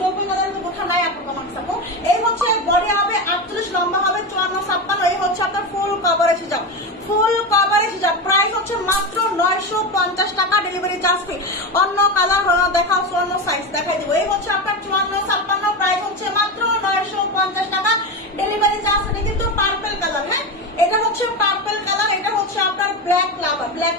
জলপাই কালারের কথা নাই আপু কমান্স আপু। এই হচ্ছে বডি হবে 48, লম্বা হবে 54-56। এই হচ্ছে আপনার ফুল কভারেজ হিজাব, ফুল কভারেজ হিজাব। প্রাইস হচ্ছে মাত্র 950 টাকা, ডেলিভারি চার্জ ফ্রি। অন্য কালার দেখাও, অন্য সাইজ দেখাই দিব। এই হচ্ছে আপনার 54-56, প্রাইস হচ্ছে মাত্র 950 টাকা, ডেলিভারি চার্জ। এটা কিন্তু পার্পল কালার। হ্যাঁ, এটা হচ্ছে পার্পল কালার, এটা হচ্ছে আপনার ব্ল্যাক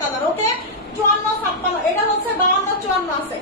কালার। ওকে, 54-56। এটা হচ্ছে 52-54 আছে,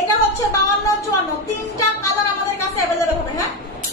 এটা হচ্ছে 52-54। তিনটা কালার আমাদের কাছে অ্যাভেলেবেল হবে। হ্যাঁ,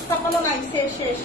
56 নাই, শেষ।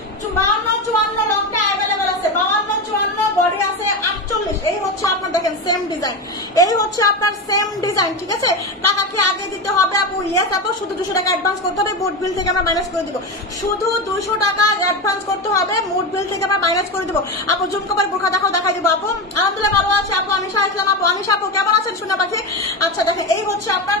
52-54 লংটা অ্যাভেলেবেল আছে, 52-54, বডি আছে 48। এই হচ্ছে আপনার দেখেন সেম ডিজাইন, এই হচ্ছে আপনার সেম ডিজাইন, ঠিক আছে? টাকা কি আগে দিতে হবে আপু? ইয়েস আপু, শুধু 200 টাকা অ্যাডভান্স করতে হবে, মুড বিল থেকে আমরা মাইনাস করে দিব। শুধু 200 টাকা অ্যাডভান্স করতে হবে, মুড বিল থেকে আমরা মাইনাস করে দিব। আপু জুমকোবার বোরখা দেখাই দিব। আপু আলহামদুলিল্লাহ ভালো আছে আপু, আনিশা ইসলাম আপু। আনিশা আপু কেমন আছেন সোনা পাখি? আচ্ছা দেখেন এই হচ্ছে আপনার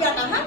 ইয়াটা। হ্যাঁ,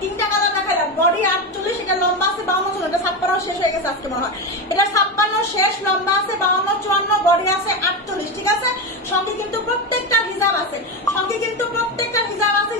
তিনটা কালার দেখাইলাম, বডি 48, এটা লম্বা আছে 52, এটা 56 শেষ হয়ে গেছে আজকে মনে হয়। এটা 56 শেষ, লম্বা আছে 52-54, বডি আছে 48, ঠিক আছে? সঙ্গে কিন্তু প্রত্যেকটা হিজাব আছে,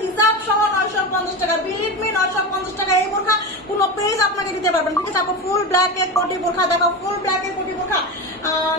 হিজাব সহ 950 টাকা। বিলিভ মি, 950 টাকা এই বোরখা কোন পেজ আপনাকে দিতে পারবেন, ঠিক আছে আপু? ফুল ব্ল্যাক এর কোটি বোরখা দেখো, ফুল ব্ল্যাক এর কোটি বোরখা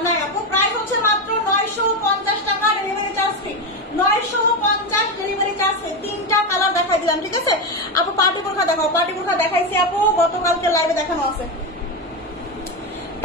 নাই আপু। প্রাইস হচ্ছে মাত্র 950 টাকা, delivery charge free. 950 delivery charge free. তিনটা কালার দেখাই দিলাম, ঠিক আছে আপু? পার্টি বোরখা দেখাও, পার্টি বোরখা দেখাইছি আপু, গতকালকে লাইভে দেখানো আছে।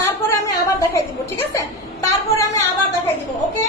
তারপরে আমি আবার দেখাই দিব, ঠিক আছে? তারপরে আমি আবার দেখাই দিব। ওকে,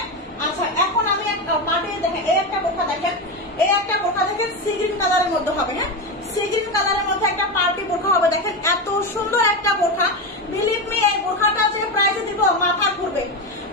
আচ্ছা এখন আমি একটা পার্টি দেখেন, এই একটা বোরখা দেখেন, এই একটা বোরখা দেখেন সি গ্রিন কালারের মধ্যে হবে। হ্যাঁ, সি গ্রিন কালারের মধ্যে একটা পার্টি বোরখা হবে। দেখেন এত সুন্দর একটা বোরখা, বিলিভ মি এই বোরখাটা যে প্রাইসে দিব মাথা ঘুরবে।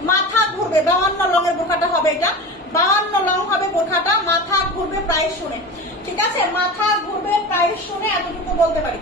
52 লংয়ের বোরখাটা হবে, এটা 52 লং হবে বোরখাটা, মাথা ঘুরবে প্রাইস শুনে, ঠিক আছে? মাথা ঘুরবে প্রাইস শুনে, এতটুকু বলতে পারি,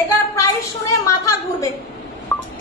এটার প্রাইস শুনে মাথা ঘুরবে।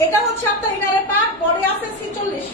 এটা হচ্ছে আপনার ইনারের পার্ট, বডি আছে 46।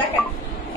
দেখেন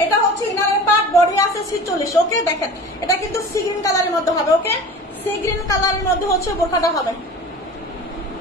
এটা হচ্ছে ইনারের পার্ট, বডি আছে 46। ওকে, দেখেন এটা কিন্তু সি গ্রিন কালারের মধ্যে হবে। ওকে, সি গ্রিন কালারের মধ্যে হচ্ছে বোরখাটা হবে।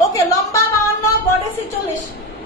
ওকে, লম্বা 52, বডি 46,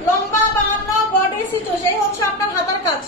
লম্বা 52, বডি 46। এই হচ্ছে আপনার হাতার কাজ।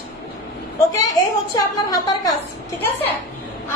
ওকে, এই হচ্ছে আপনার হাতার কাজ, ঠিক আছে?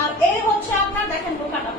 আর এই হচ্ছে আপনার দেখেন বোরখাটা,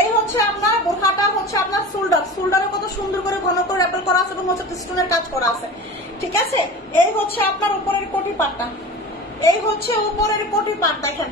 এই হচ্ছে আপনার বোরখাটা হচ্ছে আপনার শোল্ডারে কত সুন্দর করে ঘন করে অ্যাপল করা আছে এবং হচ্ছে স্টোনের কাজ করা আছে, ঠিক আছে? এই হচ্ছে আপনার উপরের কোটি পাটটা, এই হচ্ছে উপরের কোটি পাট। দেখেন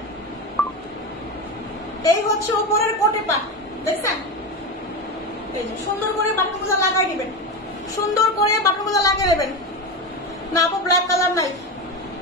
এই হচ্ছে উপরের কোটি পাট, দেখছেন? এই যে সুন্দর করে বাটনগুলো লাগাই দিবেন, সুন্দর করে বাটনগুলো লাগিয়ে নেবেন। না আপু ব্ল্যাক কালার নাই,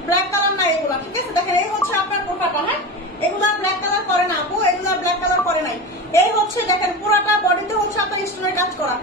ব্ল্যাক কালার নাই এগুলা, ঠিক আছে? দেখেন এই হচ্ছে আপনার বোরখাটা। হ্যাঁ, এগুলা ব্ল্যাক কালার করে না আপু, এগুলা ব্ল্যাক কালার করে নাই। এই হচ্ছে দেখেন পুরাটা বডিতে হচ্ছে আপনার স্টোনের কাজ করা,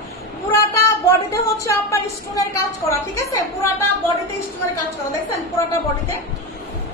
পুরাটা বডিতে হচ্ছে আপনার স্টোনের কাজ করা, ঠিক আছে? পুরাটা বডিতে স্টোনের কাজ করা, দেখছেন? পুরাটা বডিতে,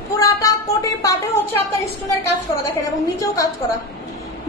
পুরাটা কোটি পাটে হচ্ছে আপনার স্টোনের কাজ করা, দেখেন। এবং নিচেও কাজ করা,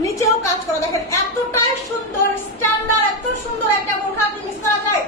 নিচেও কাজ করা, দেখেন। এতটাই সুন্দর স্ট্যান্ডার্ড, এত সুন্দর একটা বোরখা কি মিস করা যায়?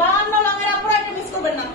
52 লঙের আপুরা এটা মিস করবেন না,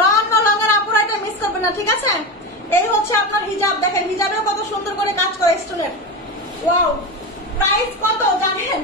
52 লঙের আপুরা এটা মিস করবেন না, ঠিক আছে? এই হচ্ছে আপনার হিজাব, দেখেন হিজাবেও কত সুন্দর করে কাজ করে স্টোনের। ওয়াও, প্রাইস কত জানেন?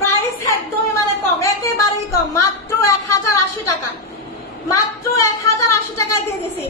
প্রাইস একদমই মানে কম, একেবারেই কম, মাত্র 1080 টাকা, মাত্র 1080 টাকায় দিয়ে দিছি।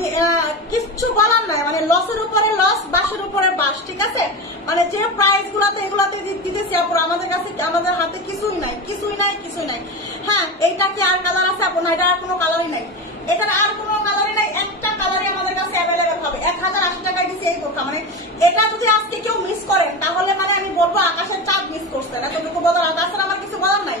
কিচ্ছু বলার নাই, মানে লসের উপরে লস, বাসের উপরে বাস, ঠিক আছে? মানে যে প্রাইস গুলাতে এগুলাতে দিতেছি আপুর, আমাদের কাছে আমাদের হাতে কিছুই নাই, কিছুই নাই, কিছুই নাই। হ্যাঁ, এইটা কি আর কালার আছে আপু? না, এটা আর কোনো কালারই নাই, এটার আর কোনো কালারই নাই, একটা কালারই আমাদের কাছে অ্যাভেলেবেল হবে। 1080 টাকায় দিচ্ছি এই বোরখা। মানে এটা যদি আজকে কেউ মিস করেন তাহলে মানে আমি বলবো আকাশের চাঁদ মিস করছেন, এতটুকু বলার, তাছাড়া আমার কিছু বলার নাই,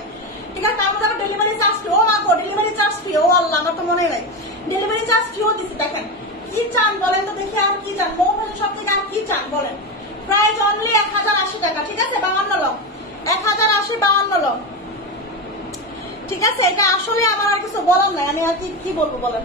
ঠিক আছে? তারপর ডেলিভারি চার্জ ফ্রি, ও মাগো ডেলিভারি চার্জ ফ্রি, ও আল্লাহ আমার তো মনে নাই, ডেলিভারি চার্জ ফ্রিও দিচ্ছি। দেখেন কি চান বলেন তো দেখি, আর কি চান? সব থেকে আর কি চান বলেন? প্রাইস অনলি 1080 টাকা, ঠিক আছে? 52 লং, 1080, 52 লং, ঠিক আছে? এটা আসলে আমার আর কিছু বলার নাই, আমি আর কি বলবো বলেন?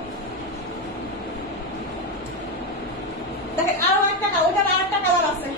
দেখেন আরো একটা কালার, ওইটার আর একটা কালার আছে,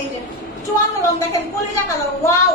এই যে 54 লং, দেখেন কলিজা colour. Wow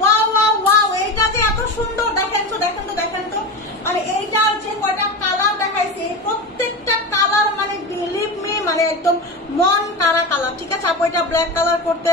wow wow wow, এইটা যে এত সুন্দর, দেখেন তো, দেখেন তো, দেখেন তো। মানে এইটার যে কয়টা কালার দেখাইছি, প্রত্যেকটা কালার মানে বিলিভ মি, মানে একদম মন কারা কালার, ঠিক আছে আপু? এটা ব্ল্যাক কালার করতে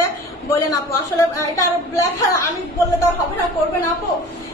বলেন আপু, আসলে এটা ব্ল্যাক কালার আমি বললে তো হবে না, করবে না আপু,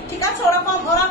ঠিক আছে? ওরকম ওরা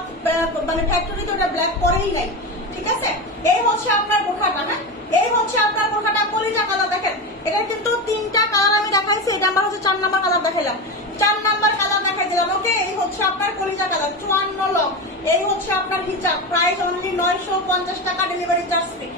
মানে ফ্যাক্টরিতে ওটা ব্ল্যাক করেই নাই, ঠিক আছে? এই হচ্ছে আপনার বোরখাটা, হ্যাঁ, এই হচ্ছে আপনার বোরখাটা, কলিজা কালার। দেখেন এটা কিন্তু 3টা কালার আমি দেখাইছি, এটা আমার হচ্ছে 4 নাম্বার কালার দেখাইলাম, 4 নাম্বার কালার দেখাই দিলাম, ওকে? এই হচ্ছে আপনার কলিজা কালার, 54 লং। এই হচ্ছে আপনার হিজাব, প্রাইস অনলি 950 টাকা, ডেলিভারি চার্জ ফ্রি।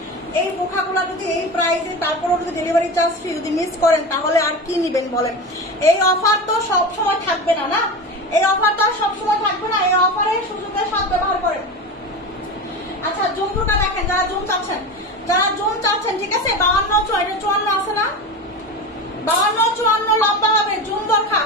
এই বোরখাগুলো যদি এই প্রাইসে, তারপরেও যদি ডেলিভারি চার্জ ফ্রি যদি মিস করেন তাহলে আর কি নিবেন বলেন? এই অফার তো সবসময় থাকবে না, না? এই অফার তো সবসময় থাকবে না, এই অফারের সুযোগের সাথে ব্যবহার করেন। আচ্ছা, জুমটা দেখেন, যারা জুম চাচ্ছেন, যারা জুম চাচ্ছেন, ঠিক আছে? 52, এটা 54 আছে না? 52, 54 লম্বা হবে, জুম বোরখা,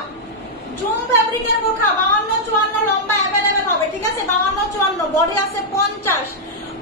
জুম ফ্যাব্রিকের বোরখা, 52, 54 লম্বা অ্যাভেলেবেল হবে, ঠিক আছে? 52, 54, বডি আছে 50,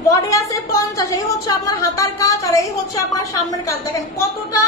বডি আছে 50। এই হচ্ছে আপনার হাতার কাজ, আর এই হচ্ছে আপনার সামনের কাজ। দেখেন কতটা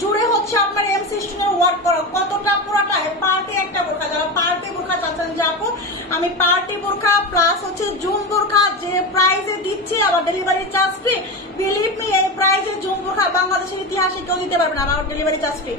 জুড়ে হচ্ছে আপনার এমসি স্টোনের ওয়ার্ক করা, কতটা পুরোটা পার্টি একটা বোরখা। যারা পার্টি বোরখা চাচ্ছেন যে আপু আমি পার্টি বোরখা প্লাস হচ্ছে জুম বোরখা যে প্রাইসে দিচ্ছি, আবার delivery charge free, believe me এই প্রাইসে জুম বোরখা বাংলাদেশের ইতিহাসে কেউ দিতে পারবে না, আর ডেলিভারি চার্জ ফ্রি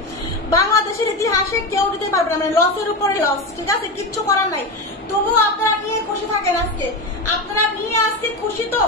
বাংলাদেশের ইতিহাসে কেউ দিতে পারবে না, মানে লসের উপরে লস, ঠিক আছে? কিচ্ছু করার নাই। তবুও আপনারা নিয়ে খুশি থাকেন, আজকে আপনারা নিয়ে আজকে খুশি তো?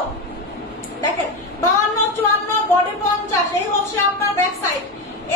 দেখেন 52, 54, বডি 50। এই হচ্ছে আপনার ব্যাক সাইড,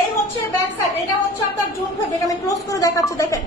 এই হচ্ছে ব্যাক সাইড, এটা হচ্ছে আপনার জুম ফেব্রিক, আমি ক্লোজ করে দেখাচ্ছি। দেখেন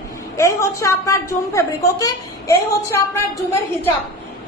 এই হচ্ছে আপনার জুম ফেব্রিক, ওকে? এই হচ্ছে আপনার জুমের হিজাব,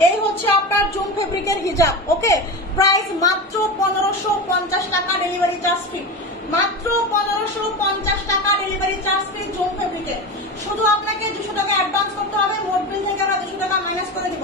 এই হচ্ছে আপনার জুম ফেব্রিকের হিজাব, ওকে? প্রাইস মাত্র 1550 টাকা, ডেলিভারি চার্জ ফ্রি, মাত্র 1550 টাকা, ডেলিভারি চার্জ ফ্রি জুম ফেব্রিকের। শুধু আপনাকে 200 টাকা অ্যাডভান্স করতে হবে, মোট বিল থেকে আমরা 200 টাকা মাইনাস করে দিব।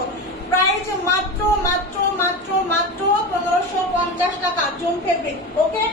প্রাইস মাত্র মাত্র মাত্র মাত্র 1550 টাকা, জুম ফেব্রিক, ওকে?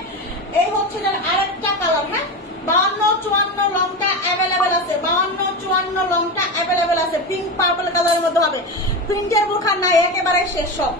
এই হচ্ছে আরেকটা কালার, হ্যাঁ? 52, 54 লংটা অ্যাভেলেবেল আছে, 52, 54 লংটা অ্যাভেলেবেল আছে, পিঙ্ক পার্পল কালারের মধ্যে হবে। প্রিন্টের বোরখা নাই, একেবারে শেষ সব।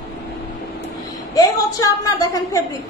এই হচ্ছে আপনার দেখেন ফেব্রিক,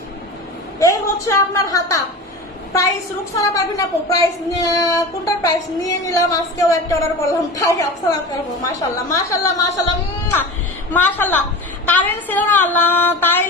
এই হচ্ছে আপনার হাতা। প্রাইস রুকসানা পাবেন আপু, প্রাইস কোনটার প্রাইস নিয়ে নিলাম, আজকেও একটা অর্ডার করলাম, তাই রুকসানা করবো। মাশাল্লাহ মাশাল্লাহ মাশাল্লাহ মাশাল্লাহ। কারেন্ট ছিল না আল্লাহ, তাই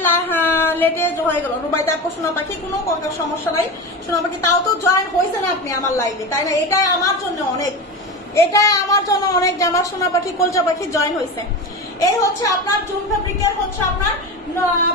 লেটে হয়ে গেল। রুবাইতে আপু সোনা পাখি, কোনো সমস্যা নাই সোনা পাখি, তাও তো জয়েন হয়েছেন আপনি আমার লাইভে, তাই না? এটাই আমার জন্য অনেক, এটাই আমার জন্য অনেক যে আমার সোনা পাখি কলজা পাখি জয়েন হয়েছে। এই হচ্ছে আপনার জুম ফেব্রিকের হচ্ছে আপনার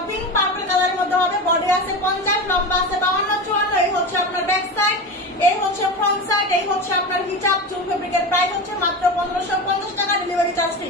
পিঙ্ক পার্পল কালারের মধ্যে হবে, বডি আছে 50, লম্বা আছে 52, 54। এই হচ্ছে আপনার ব্যাক সাইড, এই হচ্ছে ফ্রন্ট সাইড, এই হচ্ছে আপনার হিজাব। জুম ফেব্রিকের প্রাইস হচ্ছে মাত্র 1550 টাকা, ডেলিভারি চার্জ ফ্রি,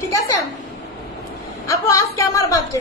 ঠিক আছে আপু? আজকে আমার বার্থডে,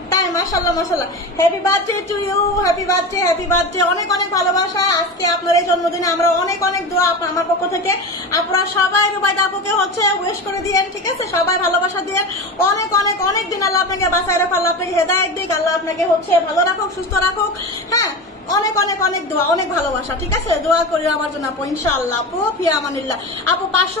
তাই মাশাল্লাহ মাশাল্লাহ, happy birthday to you, happy birthday, happy birthday. অনেক অনেক ভালোবাসা আজকে আপনার এই জন্মদিনে, আমরা অনেক অনেক দোয়া আমার পক্ষ থেকে। আপনারা সবাই রুবাইদা আপুকে হচ্ছে উইশ করে দিয়েন, ঠিক আছে? সবাই ভালোবাসা দিয়ে অনেক অনেক অনেক দিন আল্লাহ আপনাকে বাঁচায় রাখুক, আল্লাহ আপনাকে হেদায়েত দিক, আল্লাহ আপনাকে হচ্ছে ভালো রাখুক, সুস্থ রাখুক, হ্যাঁ? অনেক অনেক অনেক দোয়া, অনেক ভালোবাসা, ঠিক আছে? দোয়া করি আমার জন্য আপু, ইনশাআল্লাহ আপু, ফিয়া আমানিল্লাহ আপু। 500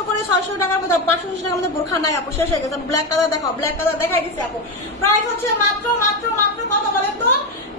করে 600 টাকার মধ্যে, 580 টাকার মধ্যে বোরখা নাই আপু, শেষ হয়ে গেছে। ব্ল্যাক কালার দেখাও, ব্ল্যাক কালার দেখাই দিচ্ছি আপু। প্রাইস হচ্ছে মাত্র মাত্র মাত্র কত বলেন তো?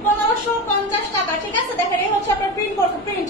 1550 টাকা, ঠিক আছে? দেখেন এই হচ্ছে আপনার প্রিন্ট বোরখা, প্রিন্ট।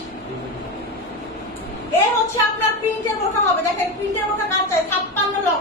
এই হচ্ছে আপনার প্রিন্টের বোরখা হবে, দেখেন প্রিন্টের বোরখা কার চাই? 56 লং,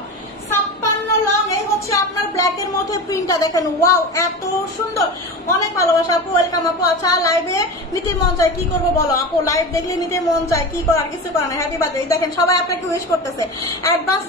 56 লং। এই হচ্ছে আপনার ব্ল্যাক এর মধ্যে প্রিন্টটা, দেখেন ওয়াও, এত সুন্দর, অনেক ভালোবাসা আপু, ওয়েলকাম আপু। আচ্ছা, লাইভে নিতে মন চায়, কি করবো বলো আপু? লাইভ দেখলে নিতে মন চায়, কি করার, কিছু করার না। Happy birthday. দেখেন সবাই আপনাকে উইশ করতেছে। অ্যাডভান্স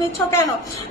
নিচ্ছ কেন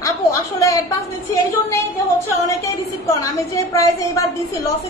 আপু? আসলে অ্যাডভান্স নিচ্ছি এই জন্যই যে হচ্ছে অনেকেই রিসিভ করেন। আমি যে প্রাইসে এইবার দিচ্ছি, লসে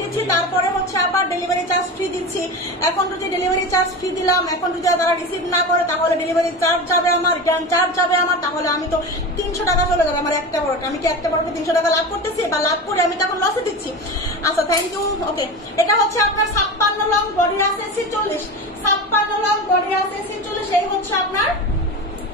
দিচ্ছি, তারপরে হচ্ছে আবার ডেলিভারি চার্জ ফ্রি দিচ্ছি। এখন যদি ডেলিভারি চার্জ ফ্রি দিলাম, এখন যদি তারা রিসিভ না করে, তাহলে ডেলিভারি চার্জ যাবে আমার, জ্ঞান চার্জ যাবে আমার, তাহলে আমি তো 300 টাকা চলে যাবে আমার একটা বড়। আমি কি একটা বড় 300 টাকা লাভ করতেছি, বা লাভ করে আমি তখন লসে দিচ্ছি? আচ্ছা, থ্যাংক ইউ। ওকে, এটা হচ্ছে আপনার 56 লং, বডি আছে 46, 56 লং, বডি আছে 46। এই হচ্ছে আপনার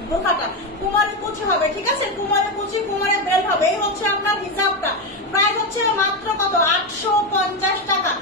বোরখাটা, কুমারে কুচি হবে, ঠিক আছে? কুমারে কুচি, কুমারে বেল্ট হবে। এই হচ্ছে আপনার হিজাবটা। প্রাইস হচ্ছে মাত্র কত? 850 টাকা,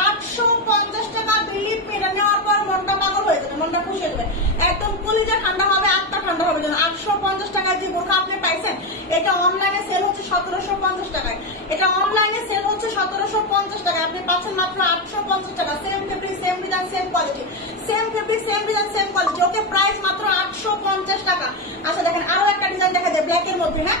850 টাকা। বিলিভ মি, এটা নেওয়ার পর মনটা পাগল হয়ে যাবে, মনটা খুশি হয়ে যাবে, একদম কলিজা ঠান্ডা হবে, আত্মা ঠান্ডা হবে। 850 টাকায় যে বোরখা আপনি পাইছেন, এটা অনলাইনে সেল হচ্ছে 1750 টাকায়, এটা অনলাইনে সেল হচ্ছে 1750 টাকায়, আপনি পাচ্ছেন মাত্র 850 টাকা। Same fabric, same design, same quality, same fabric, same design, same quality. Okay, price মাত্র 850 টাকা। আচ্ছা, দেখেন আরো একটা ডিজাইন দেখা যায় ব্ল্যাক এর মধ্যে। হ্যাঁ,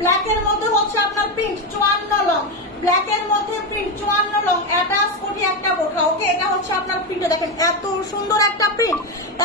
ব্ল্যাক এর মধ্যে হচ্ছে আপনার প্রিন্ট 54 লং, ব্ল্যাক এর মধ্যে প্রিন্ট 54 লং, অ্যাটাচ কোটি একটা বোরখা। ওকে, এটা হচ্ছে আপনার প্রিন্ট, দেখেন এত সুন্দর একটা প্রিন্ট,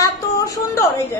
এত সুন্দর। এই যে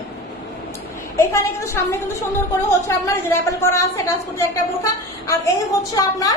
এখানে কিন্তু সামনে কিন্তু সুন্দর করে হচ্ছে আপনার যে র্যাপেল করা আছে, অ্যাটাচ কোটি একটা বোরখা। আর এই হচ্ছে আপনার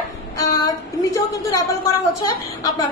নিচেও কিন্তু র্যাপেল করা হচ্ছে আপনার।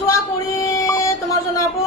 দোয়া করি তোমার জন্য আপু,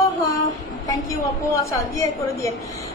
থ্যাংক ইউ আপু। আচ্ছা, দিয়ে করে দিয়ে,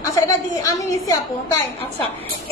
আচ্ছা এটা দিয়ে আমি নিচ্ছি আপু, তাই? আচ্ছা,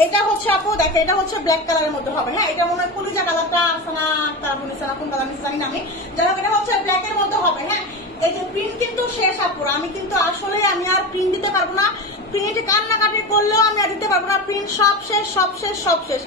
এটা হচ্ছে আপু, দেখে এটা হচ্ছে ব্ল্যাক কালারের মধ্যে হবে। হ্যাঁ, এটা মনে হয় কলিজা কালারটা আছে না, তারপর নিচ্ছে না, কোন কালার নিচ্ছে জানি না আমি, যাই হোক এটা হচ্ছে ব্ল্যাক এর মধ্যে হবে। হ্যাঁ, এই যে প্রিন্ট কিন্তু শেষ আপুর, আমি কিন্তু আসলে আমি আর প্রিন্ট দিতে পারবো না, প্রিন্ট কান্নাকাটি করলেও আমি আর দিতে পারবো না, প্রিন্ট সব শেষ, সব শেষ, সব শেষ।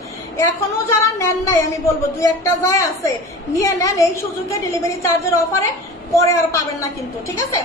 এখনো যারা নেন নাই, আমি বলবো 2-1টা যায় আছে, নিয়ে নেন এই সুযোগে, ডেলিভারি চার্জের অফারে, পরে আর পাবেন না কিন্তু, ঠিক আছে?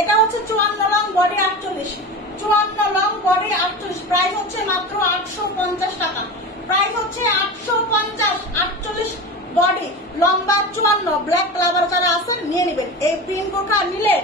এটা হচ্ছে 54 long, body 48, 54 long, body 48। Price হচ্ছে মাত্র 850 টাকা, প্রাইস হচ্ছে 850, 48 বডি, লম্বা 54, ব্ল্যাক কালার যারা আছেন নিয়ে নেবেন। এই প্রিন্ট বোরখা নিলে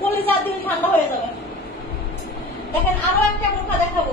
কলিজা দিল ঠান্ডা হয়ে যাবে। দেখেন আরো একটা বোরখা দেখাবো,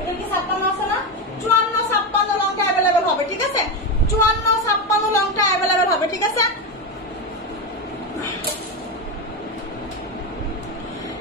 এটা কি 56 আছে না? 54-56 লংটা অ্যাভেলেবেল হবে, ঠিক আছে? 54-56 লংটা অ্যাভেলেবেল হবে, ঠিক আছে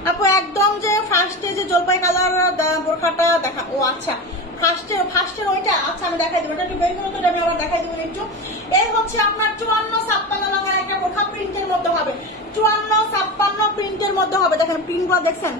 আপু? একদম যে ফার্স্টে যে জলপাই কালার বোরখাটা দেখা, ও আচ্ছা, ফার্স্টের ওইটা, আচ্ছা আমি দেখাই দেবো, এটা একটু বের করে তো আমি আবার দেখাই দেবো একটু। এই হচ্ছে আপনার 54-56 লংয়ের একটা বোরখা, প্রিন্টের মধ্যে হবে, 54-56 প্রিন্টের মধ্যে হবে। দেখেন প্রিন্ট গুলো দেখছেন,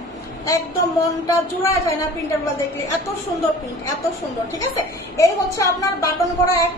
একদম মনটা জুড়ায় যায় না প্রিন্টার গুলো দেখলে, এত সুন্দর প্রিন্ট, এত সুন্দর, ঠিক আছে? এই হচ্ছে আপনার বাটন করা এক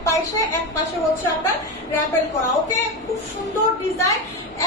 পাশে হচ্ছে আপনার র্যাপেল করা। ওকে, খুব সুন্দর ডিজাইন,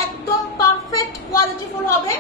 একদম পারফেক্ট কোয়ালিটিফুল হবে,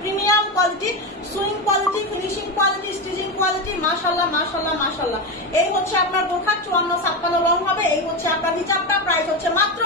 premium quality, swing quality, finishing quality, stitching quality, মাশাআল্লাহ মাশাআল্লাহ মাশাআল্লাহ। এই হচ্ছে আপনার বোরখা, 54-56 লং হবে। এই হচ্ছে আপনার হিজাবটা, প্রাইস হচ্ছে মাত্র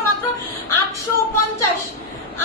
850,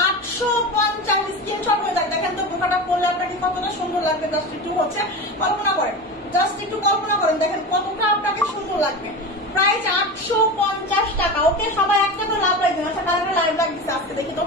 850। স্ক্রিনশট হয়ে যায়, দেখেন তো বোরখাটা পরলে আপনাকে কতটা সুন্দর লাগবে, জাস্ট একটু হচ্ছে কল্পনা করেন, জাস্ট একটু কল্পনা করেন, দেখেন কতটা আপনাকে সুন্দর লাগবে। প্রাইস 850 টাকা। ওকে, সবাই একটা করে লাভ লাইক দেন। আচ্ছা, কারা কারা লাইভ লাইক দিচ্ছে আজকে, দেখি তো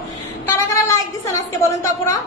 কারা কারা লাইক দিচ্ছেন আজকে, বলেন তো আপুরা?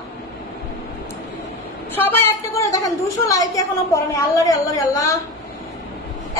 সবাই একটা করে দেখেন, 200 লাইক এখনো পড়েনি। আল্লাহ রে আল্লাহ রে আল্লাহ।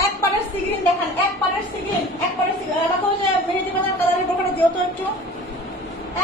এক পাটের সিগ্রিন দেখেন, এক পাটের সিগ্রিন, এক পাটের সিগ্রিন। এটা তো যে মেহেদি বাজার কালারের বোরখাটা যেহেতু একটু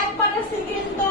এক পাটের সিগ্রিন, তো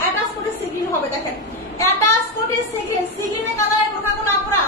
অ্যাটাচ কোটি সিগ্রিন হবে। দেখেন অ্যাটাচ কোটি সিগ্রিন, সিগ্রিনের কালারের বোরখাগুলো আপনারা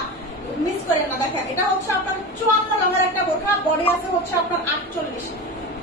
মিস করেন না। দেখেন এটা হচ্ছে আপনার 54 লম্বের একটা বোরখা, বডি আছে হচ্ছে আপনার 48,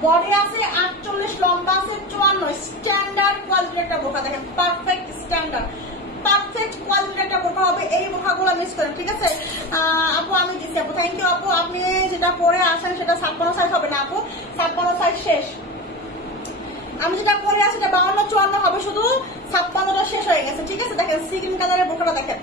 বডি আছে 48, লম্বা আছে 54, স্ট্যান্ডার্ড কোয়ালিটির একটা বোরখা। দেখেন পারফেক্ট স্ট্যান্ডার্ড, পারফেক্ট কোয়ালিটির একটা বোরখা হবে। এই বোরখাগুলো মিস করেন, ঠিক আছে আপু? আমি দিচ্ছি আপু, থ্যাংক ইউ আপু। আপনি যেটা পরে আসেন সেটা 56 সাইজ হবে না আপু, 56 সাইজ শেষ। আমি যেটা পরে আসি সেটা 52-54 হবে, শুধু 56টা শেষ হয়ে গেছে, ঠিক আছে? দেখেন সিগ্রিন কালারের বোরখাটা দেখেন,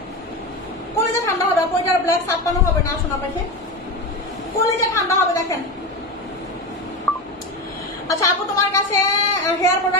কলিজা ঠান্ডা হবে আপু, এটার ব্ল্যাক 56 হবে না, শোনা পাখি, কলিজা ঠান্ডা হবে। দেখেন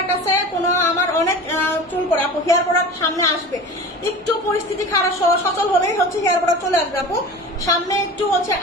প্রোডাক্ট আছে, কোনো আমার অনেক চুল পড়ে আপু, হেয়ার প্রোডাক্ট সামনে আসবে, একটু পরিস্থিতি খারাপ সচল হলেই হচ্ছে হেয়ার প্রোডাক্ট চলে আসবে আপু সামনে। একটু হচ্ছে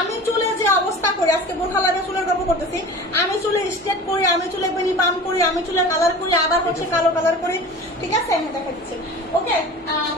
আমি চুলে যে অবস্থা করি, আজকে বোরখা লাইভে চুলের গল্প করতেছি, আমি চুলে স্ট্রেট করি, আমি চুলে বেনি পাম্প করি, আমি চুলে কালার করি, আবার হচ্ছে কালো কালার করি, ঠিক আছে, আমি দেখা দিচ্ছি ওকে।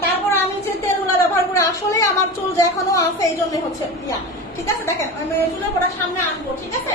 তারপর আমি যে তেলগুলা ব্যবহার করি, আসলে আমার চুল যে এখনো আছে এই জন্যই হচ্ছে ইয়া, ঠিক আছে। দেখেন আমি চুলের প্রোডাক্ট সামনে আনবো, ঠিক আছে,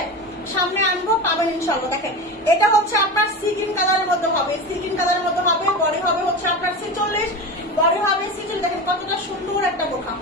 সামনে আনবো, পাবেন ইনশাল্লাহ। দেখেন এটা হচ্ছে আপনার সিগিন কালারের মধ্যে হবে, সিগিন কালারের মধ্যে হবে, বডি হবে হচ্ছে আপনার 46, বডি হবে 46। দেখেন কতটা সুন্দর একটা বোরখা,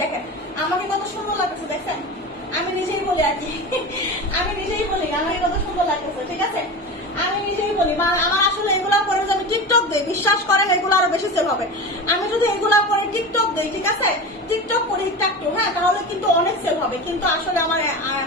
দেখেন আমাকে কত সুন্দর লাগতেছে, দেখছেন, আমি নিজেই বলি আর কি, আমি নিজেই বলি আমাকে কত সুন্দর লাগতেছে, ঠিক আছে, আমি নিজেই বলি। আমার আসলে এগুলা পরে যদি আমি টিকটক দিই, বিশ্বাস করেন এগুলো আরো বেশি সেল হবে। আমি যদি এগুলা পরে টিকটক দিই, ঠিক আছে, টিকটক করি একটু, হ্যাঁ, তাহলে কিন্তু অনেক সেল হবে, কিন্তু আসলে আমার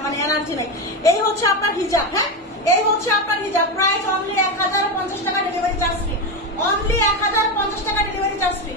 মানে এনার্জি নেই। এই হচ্ছে আপনার হিজাব, হ্যাঁ, এই হচ্ছে আপনার হিজাব, প্রাইস অনলি 1050 টাকা, ডেলিভারি চার্জ ফ্রি, অনলি 1050 টাকা ডেলিভারি চার্জ ফ্রি।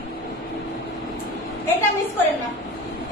এটা মিস করেন না,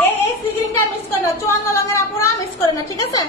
এই সিগ্রিনটা মিস করেন না, 54 লঙের আপুরা মিস করেন না, ঠিক আছে,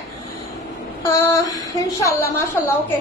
ইনশাআল্লাহ মাশাআল্লাহ ওকে।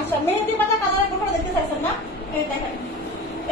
আচ্ছা, মেহেদি পাতা কালারের বোরখা দেখতে চাইছেন না, এই দেখেন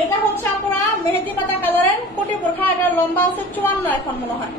এটা হচ্ছে আপনারা মেহেদি পাতা কালারের কোটি বোরখা, এটা লম্বা আছে 54, এখন মনে হয়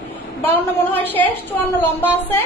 52 মনে হয় শেষ, 54 লম্বা আছে,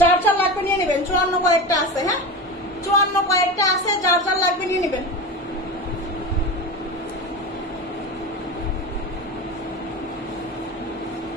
যার যার লাগবে নিয়ে নেবেন, 54 কয়েকটা আছে, হ্যাঁ 54 কয়েকটা আছে, যার যার লাগবে নিয়ে নেবেন।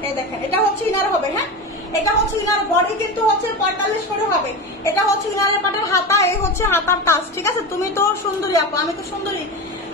এই দেখেন এটা হচ্ছে ইনার হবে, হ্যাঁ এটা হচ্ছে ইনার, বডি কিন্তু হচ্ছে 45 করে হবে, এটা হচ্ছে ইনারের পাটের হাতা, এই হচ্ছে হাতার কাজ, ঠিক আছে। তুমি তো সুন্দরী আপু, আমি তো সুন্দরী,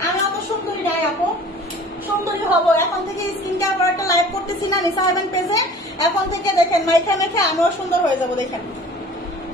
আমি অত সুন্দরী নাই আপু, সুন্দরী হবো এখন থেকে। স্কিন কেয়ার পর একটা লাইভ করতেছি না নিসা হেভেন পেজে, এখন থেকে দেখেন মাইখা মেখে আমিও সুন্দর হয়ে যাবো, দেখেন,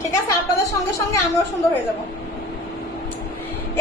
ঠিক আছে, আপনাদের সঙ্গে সঙ্গে আমিও সুন্দর হয়ে যাবো।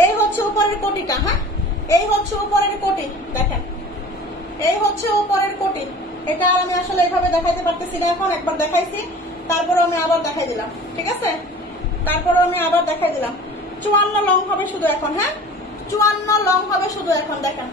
এই হচ্ছে উপরের কোটিটা, হ্যাঁ এই হচ্ছে উপরের কোটি, দেখেন এই হচ্ছে উপরের কোটি। এটা আমি আসলে এইভাবে দেখাইতে পারতেছি না, এখন একবার দেখাইছি, তারপরে আমি আবার দেখাই দিলাম, ঠিক আছে, তারপরে আমি আবার দেখাই দিলাম। 54 লং হবে শুধু এখন, হ্যাঁ 54 লং হবে শুধু এখন, দেখেন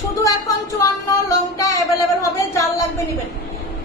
শুধু এখন 54 লংটা অ্যাভেলেবেল হবে, যার লাগবে নিবেন,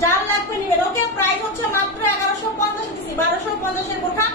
যার লাগবে নিবেন, ওকে। প্রাইস হচ্ছে মাত্র 1150 দিচ্ছি, 1250 এর বোরখা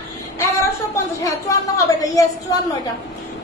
1150, হ্যাঁ 54 হবে এটা, ইয়েস 54, এটা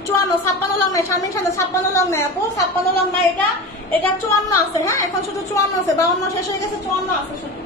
54, 56 লং নাই, সামনে সামনে 56 লং নাই আপু, 56 লং নাই, এটা 54 আছে, হ্যাঁ এখন শুধু 54 আছে, 52 শেষ হয়ে গেছে, 54 আছে শুধু,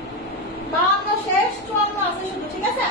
52 শেষ, 54 আছে শুধু, ঠিক আছে।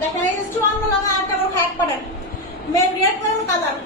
দেখেন এই 54 লং একটা বোরখা এক পাটের, red maroon colour,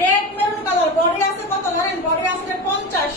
red maroon colour, body আছে কত জানেন, বডি আছে 50,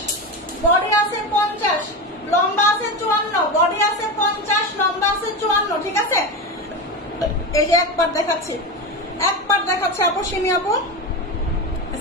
বডি আছে 50, লম্বা আছে 54, বডি আছে 50, লম্বা আছে 54, ঠিক আছে। এই যে একবার দেখাচ্ছি, একবার দেখাচ্ছি আপু, সিমি আপু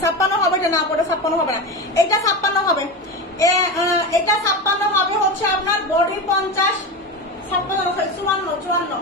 56 হবে, এটা না পড়ে 56 হবে না, এটা 56 হবে, এটা 56 হবে হচ্ছে আপনার, বডি 50, 54,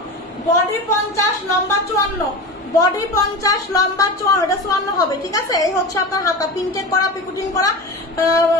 বডি 50, লম্বা 54, বডি 50, লম্বা 54, এটা 54 হবে, ঠিক আছে। এই হচ্ছে আপনার হাতা, পিনটেক করা, পিকুটিং করা,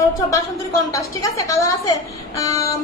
হচ্ছে বাসন্তীর কন্ট্রাস্ট, ঠিক আছে। কালার আছে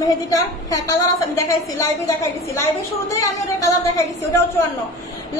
মেহেদিটা, হ্যাঁ কালার আছে, আমি দেখাইছি লাইভে, দেখাই দিচ্ছি লাইভের শুরুতেই আমি ওটা কালার দেখাই দিচ্ছি, ওটাও 54,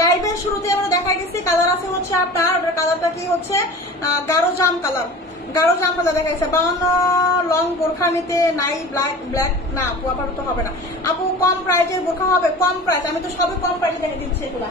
লাইভের শুরুতেই আমরা দেখাই দিচ্ছি। কালার আছে হচ্ছে আপনার, ওটার কালারটা কি হচ্ছে গাঢ় জাম কালার, গাঢ় জাম কালার দেখাইছে। 52 লং বোরখা নিতে নাই, ব্ল্যাক না আপু, আপাতত হবে না আপু, কম প্রাইজের বোরখা হবে, কম প্রাইস, আমি তো সবই কম প্রাইজে দেখে দিচ্ছি এগুলা।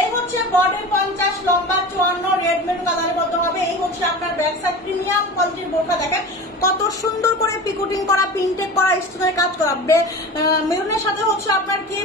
এই হচ্ছে বডি 50, লম্বা 54, রেড মেরুন কালারের মধ্যে হবে। এই হচ্ছে আপনার ব্যাক সাইড, প্রিমিয়াম কোয়ালিটির বোরখা, দেখেন কত সুন্দর করে পিকুটিং করা, প্রিন্টেড করা, স্টোনের কাজ করা, মেরুনের সাথে হচ্ছে আপনার কি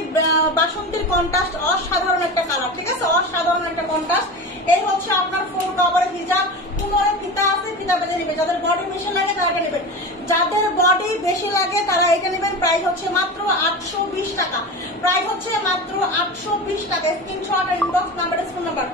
বাসন্তীর কন্ট্রাস্ট, অসাধারণ একটা কালার, ঠিক আছে, অসাধারণ একটা কন্ট্রাস্ট। এই হচ্ছে আপনার ফুল কভারের হিজাব, 15 ফিতা আছে, ফিতা বেঁধে নেবে, যাদের বডি বেশি লাগে তারা এটা নেবেন, যাদের বডি বেশি লাগে তারা এটা নেবেন। প্রাইস হচ্ছে মাত্র 820 টাকা, প্রাইস হচ্ছে মাত্র 820 টাকা। স্ক্রিনশট আর ইনবক্স নাম্বার, ফোন নাম্বার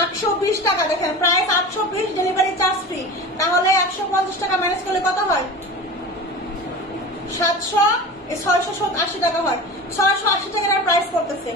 820 টাকা, দেখেন প্রাইস 820, ডেলিভারি চার্জ ফ্রি। তাহলে 150 টাকা ম্যানেজ করলে কত হয়, 680 টাকা হয়, 680 টাকা এটার প্রাইস করতেছে,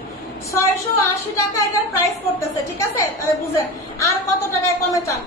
680 টাকা এটার প্রাইস করতেছে, ঠিক আছে। তাহলে বুঝেন আর কত টাকায় কমে চান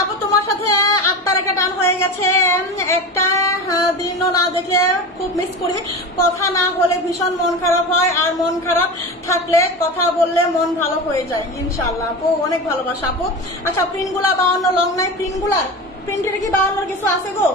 আপু। তোমার সাথে আত্মার একটা টান হয়ে গেছে, একটা দিনও না দেখলে খুব মিস করি, কথা না হলে ভীষণ মন খারাপ হয়, আর মন খারাপ থাকলে কথা বললে মন ভালো হয়ে যায় ইনশাল্লাহ আপু, অনেক ভালোবাসা আপু। আচ্ছা প্রিন্ট গুলা 52 লং নাই, প্রিন্ট গুলার প্রিন্টের কি 52 কিছু আছে গো?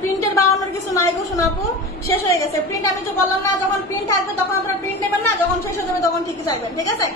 প্রিন্টের 52 কিছু নাই গো শোনাপু, শেষ হয়ে গেছে প্রিন্ট। আমি তো বললাম না যখন প্রিন্ট আসবে তখন আপনারা প্রিন্ট নেবেন না, যখন শেষ হয়ে যাবে তখন ঠিকই চাইবেন, ঠিক আছে?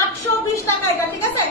820 টাকা এটা, ঠিক আছে?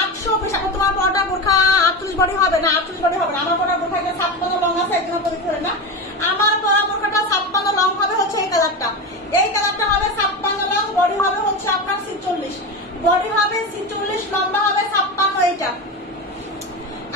820 টাকা। তোমার পরটা বোরখা 48 বডি হবে না, 48 বডি হবে না। আমার পরটা বোরখা 56 লং আছে, একদম পরিষ্কার করে না। আমার পরা বোরখাটা 56 লং হবে হচ্ছে এই কালারটা, এই কালারটা হবে 56 লং, বডি হবে হচ্ছে আপনার 46, বডি হবে 46, লম্বা হবে 56। এইটা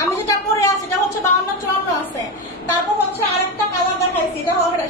আমি যেটা পরে আছি এটা হচ্ছে 52-54 আছে। তারপর হচ্ছে আরেকটা কালার দেখাইছি,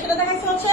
সেটা দেখাইছি হচ্ছে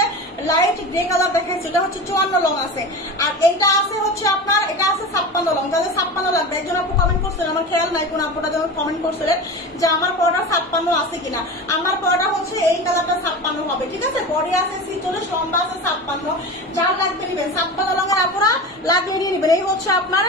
লাইট গ্রে কালার দেখাইছি, এটা হচ্ছে 54 লং আছে। আর এটা আছে হচ্ছে আপনার, এটা আছে 56 লং। তাহলে 56 লাগবে। একজন আপু কমেন্ট করছিলেন, আমার খেয়াল নাই কোন আপুটা যেন কমেন্ট করছিলেন যে আমার পরটা 56 আছে কিনা। আমার পরটা হচ্ছে এই কালারটা 56 হবে, ঠিক আছে? বডি আছে 46, লম্বা আছে 56। যার লাগবে নিবেন। 56 লং এর আপুরা লাগিয়ে নিয়ে নিবেন। এই হচ্ছে আপনার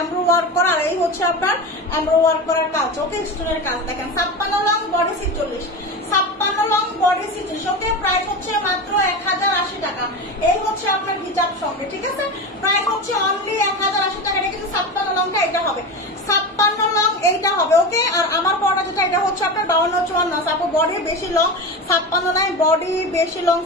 এমব্রো ওয়ার্ক করা, এই হচ্ছে আপনার এমব্রো ওয়ার্ক করার কাজ, ওকে? স্টোনের কাজ দেখেন। 56 লং, বডি 46, 56 লং, বডি 46, ওকে? প্রাইস হচ্ছে মাত্র 1080 টাকা। এই হচ্ছে আপনার হিজাব সঙ্গে, ঠিক আছে? প্রাইস হচ্ছে অনলি 1080 টাকা। এটা কিন্তু 56 লংটা এটা হবে, 56 লং এইটা হবে, ওকে? আর আমার পরটা যেটা এটা হচ্ছে আপনার 52-54 আছে। আপু বডি বেশি লং 56 নাই, বডি বেশি লং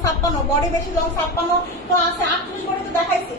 56, বডি বেশি লং 56 তো আছে। 48 বডি তো দেখাইছি,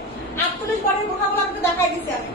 48 বডির বোরখাগুলো কিন্তু দেখাই দিচ্ছি আমি।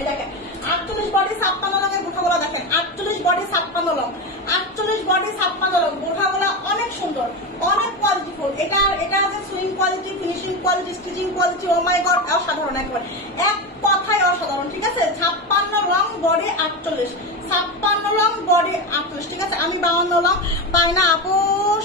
এই দেখেন 48 বডি 56 লং এর বোরখাগুলো দেখেন, 48 বডি 56 লং, 48 বডি 56 লং। বোরখাগুলো অনেক সুন্দর, অনেক কোয়ালিটিফুল। এটা যে sewing quality, finishing quality, stitching quality, oh my god, অসাধারণ একবার, এক কথায় অসাধারণ, ঠিক আছে? 56 লং, বডি 48, 56 লং, বডি 48, ঠিক আছে? আমি 52 লং পাই না আপু,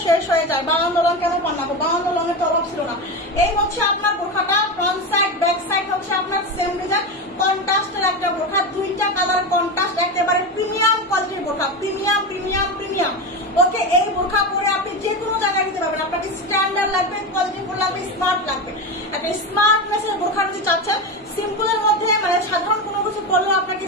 শেষ হয়ে যায়। 52 লং কেন পান না আপু? 52 লং এর তো অভাব ছিল না। এই হচ্ছে আপনার বোরখাটা, ফ্রন্ট সাইড ব্যাক সাইড হচ্ছে আপনার সেম ডিজাইন, কন্ট্রাস্টের একটা বোরখা, দুইটা কালার কন্ট্রাস্ট, একেবারে প্রিমিয়াম কোয়ালিটির বোরখা, প্রিমিয়াম প্রিমিয়াম প্রিমিয়াম, ওকে? এই বোরখা পরে আপনি যে কোনো জায়গায় নিতে পারবেন। আপনাকে স্ট্যান্ডার্ড লাগবে, কোয়ালিটিফুল লাগবে, স্মার্ট লাগবে। একটা স্মার্টনেসের বোরখা যদি চাচ্ছেন, সিম্পলের মধ্যে মানে সাধারণ কোনো কিছু পরলেও আপনাকে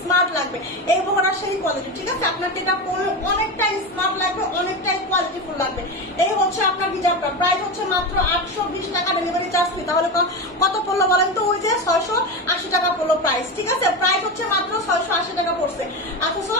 স্মার্ট লাগবে, এই বোরখাটা সেই কোয়ালিটি, ঠিক আছে? আপনাকে এটা পরলে অনেকটাই স্মার্ট লাগবে, অনেকটাই কোয়ালিটিফুল লাগবে। এই হচ্ছে আপনার হিজাবটা। প্রাইস হচ্ছে মাত্র 820 টাকা, ডেলিভারি চার্জ ফ্রি। তাহলে কত পড়লো বলেন তো? ওই যে 680 টাকা পড়লো প্রাইস, ঠিক আছে? প্রাইস হচ্ছে মাত্র 680 টাকা পড়ছে। অথচ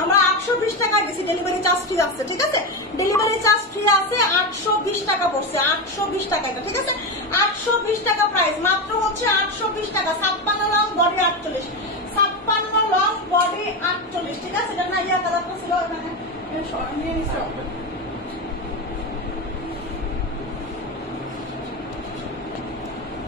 আমরা 820 টাকা দিচ্ছি, ডেলিভারি চার্জ ফ্রি আছে, ঠিক আছে? ডেলিভারি চার্জ ফ্রি আছে, 820 টাকা পড়ছে, 820 টাকা এটা, ঠিক আছে? 820 টাকা প্রাইস, মাত্র হচ্ছে 820 টাকা। 56 লং, বডি 48, 56 লং, বডি 48, ঠিক আছে? এটা না ইয়া কালারটা ছিল এখানে, নিয়ে নিচ্ছ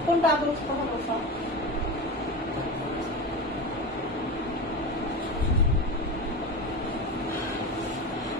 কোনটা আদৌ কথা বলছো?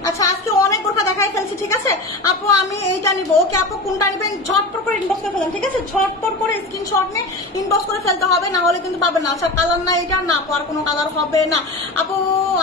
আচ্ছা, আজকে অনেক বোরখা দেখাই ফেলছি, ঠিক আছে আপু? আমি এইটা নিবো, ওকে আপু? কোনটা নিবেন ঝটপট করে ইনবক্স করে ফেলেন, ঠিক আছে? ঝটপট করে স্ক্রিনশট নিয়ে ইনবক্স করে ফেলতে হবে, না হলে কিন্তু পাবেন না। আচ্ছা, কালার না এটা না, আর কোনো কালার হবে না আপু।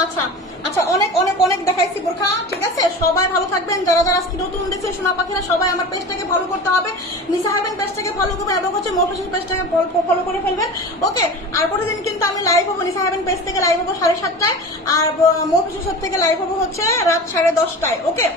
আচ্ছা আচ্ছা, অনেক অনেক অনেক দেখাইছি বোরখা, ঠিক আছে? সবাই ভালো থাকবেন। যারা যারা আজকে নতুন দেখছে সোনা পাখিরা, সবাই আমার পেজটাকে ফলো করতে হবে, নিসা হারবেন পেজটাকে ফলো করবেন, এবং হচ্ছে মফিসের পেজটাকে ফলো করে ফেলবেন, ওকে? আর প্রতিদিন কিন্তু আমি লাইভ হবো, নিসা হারবেন পেজ থেকে লাইভ হবো 7:30টায়, আর মফিসের থেকে লাইভ হবো হচ্ছে রাত 10:30টায়, ওকে?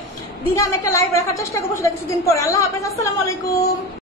দিনে আমি একটা লাইভ রাখার চেষ্টা করবো, সেটা কিছুদিন পরে। আল্লাহ হাফেজ, আসসালামু আলাইকুম।